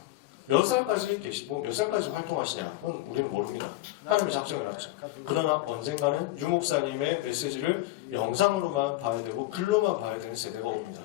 몇 살까지 계시고 몇 살까지 활동하시냐 그건 우리는 모릅니다. 하나님이 작정해놨죠. 그러나 언젠가는 유목사님의 메시지를 영상으로만 봐야 되고 글로만 봐야 되는 세대가 옵니다.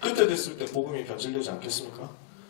그때 됐을 때 복음이 변질되지 않겠습니까?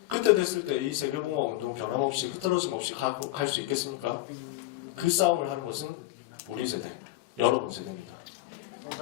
그때 됐을 때 이 세계복음 운동 변함없이 흐트러짐 없이 갈 수 있겠습니까? 그 싸움을 하는 것은 우리 세대, 여러분 세대입니다.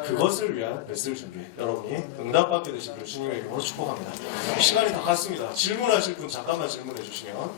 그것을 위한 메시지를 준비해 여러분이 응답받게 되시길 주님의 이름으로 축복합니다. 시간이 다 갔습니다. 질문하실 분 잠깐만 질문해 주시면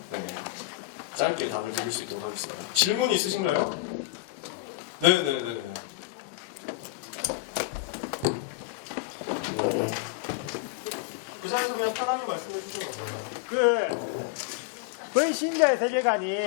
짧게 답을 드릴 수 있도록 하겠습니다. 질문 있으신가요? 네네네. 그 자리에서 그냥 편하게 말씀해 주시면 돼요. 거의 신자의 세계관이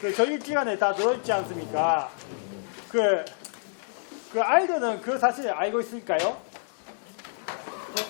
교육기관에 다 들어있지 않습니까? 그 아이들은 그 사실을 알고 있을까요?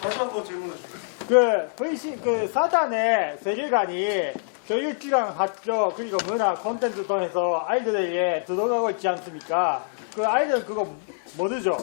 다시 한번 질문해 주세요. 그 사단의 세계관이 교육기관 학교 그리고 문화 콘텐츠 통해서 아이들에게 들어가고 있지 않습니까? 그 아이들은 그거 모르죠.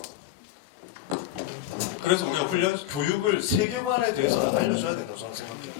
그래서 우리가 교육을 세계관에 대해서 알려줘야 된다고 저는 생각해요.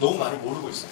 너무 많이 모르고 있어요.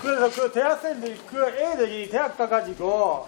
그래서 그 대학생들, 그 애들이 대학 가가지고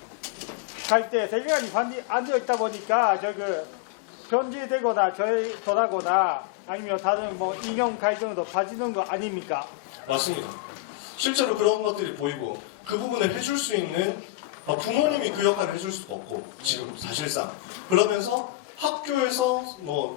갈 때 세계관이 안 되어 있다 보니까 변질되거나 결도하거나 아니면 다른 인형 갈등으로 빠지는 거 아닙니까? 맞습니다. 실제로 그런 것들이 보이고 그 부분을 해줄 수 있는 부모님이 그 역할을 해줄 수가 없고 지금 사실상 그러면서 학교에서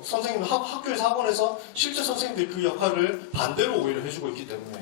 선생님 학교에서 학원에서 실제 선생님들이 그 역할을 반대로 오히려 해주고 있기 때문에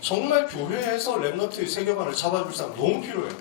정말 교회에서 랩넌트의 세계관을 잡아줄 사람 너무 필요해요.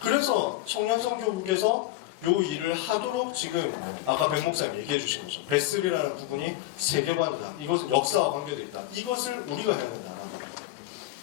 그래서 청년성교국에서 요 일을 하도록 지금 아까 백 목사님 얘기해 주신 거죠. 베슬이라는 부분이 세계관이다. 이것은 역사와 관계되어 있다. 이것을 우리가 해야 된다.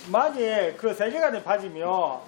만약에 그 세계관에 빠지면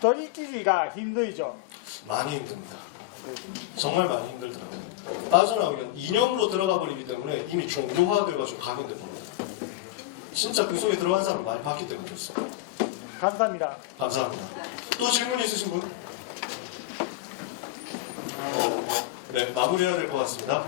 돌이키기가 힘들죠. 많이 힘듭니다. 정말 많이 힘들더라고요. 빠져나오면 이념으로 들어가 버리기 때문에 이미 종교화돼가지고 각인돼 버립니다. 진짜 그 속에 들어간 사람 많이 봤기 때문에 그렇습니다. 감사합니다. 감사합니다. 또 질문 있으신 분? 네, 마무리해야 될 것 같습니다.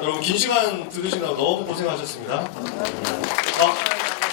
여러분 긴 시간 들으시느라 너무 고생하셨습니다.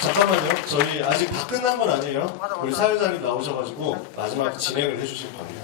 잠깐만요. 저희 아직 다 끝난 건 아니에요. 우리 사회자님 나오셔가지고 마지막 진행을 해주실 거예요.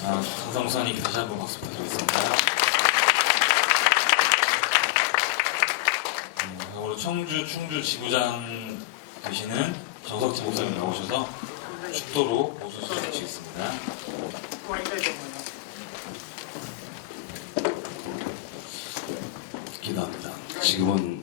강성 목사님께 다시 한번 박수 부탁드리겠습니다. 오늘 청주 충주 지부장 되시는 정석진 목사님 나오셔서 축도로 모수 주시겠습니다. 기도합니다. 지금은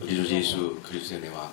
우리 주 예수 그리스도의 은혜와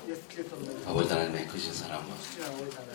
아버지 하나님의 크신 사랑과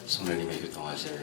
성령님의 교통하시니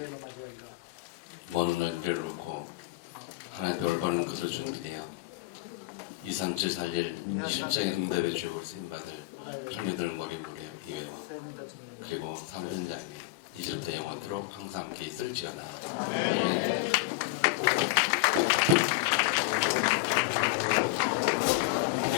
먼 오늘 내려놓고 하나님의 올바른 것을 준비되어 2, 3, 7 살릴 실장의 응답의 주역을 쓰임받을 청년들 머리 무리 이외와 그리고 사무현장에 이제부터 영원토록 항상 함께 있을지어다.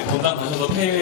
본당 가셔서 폐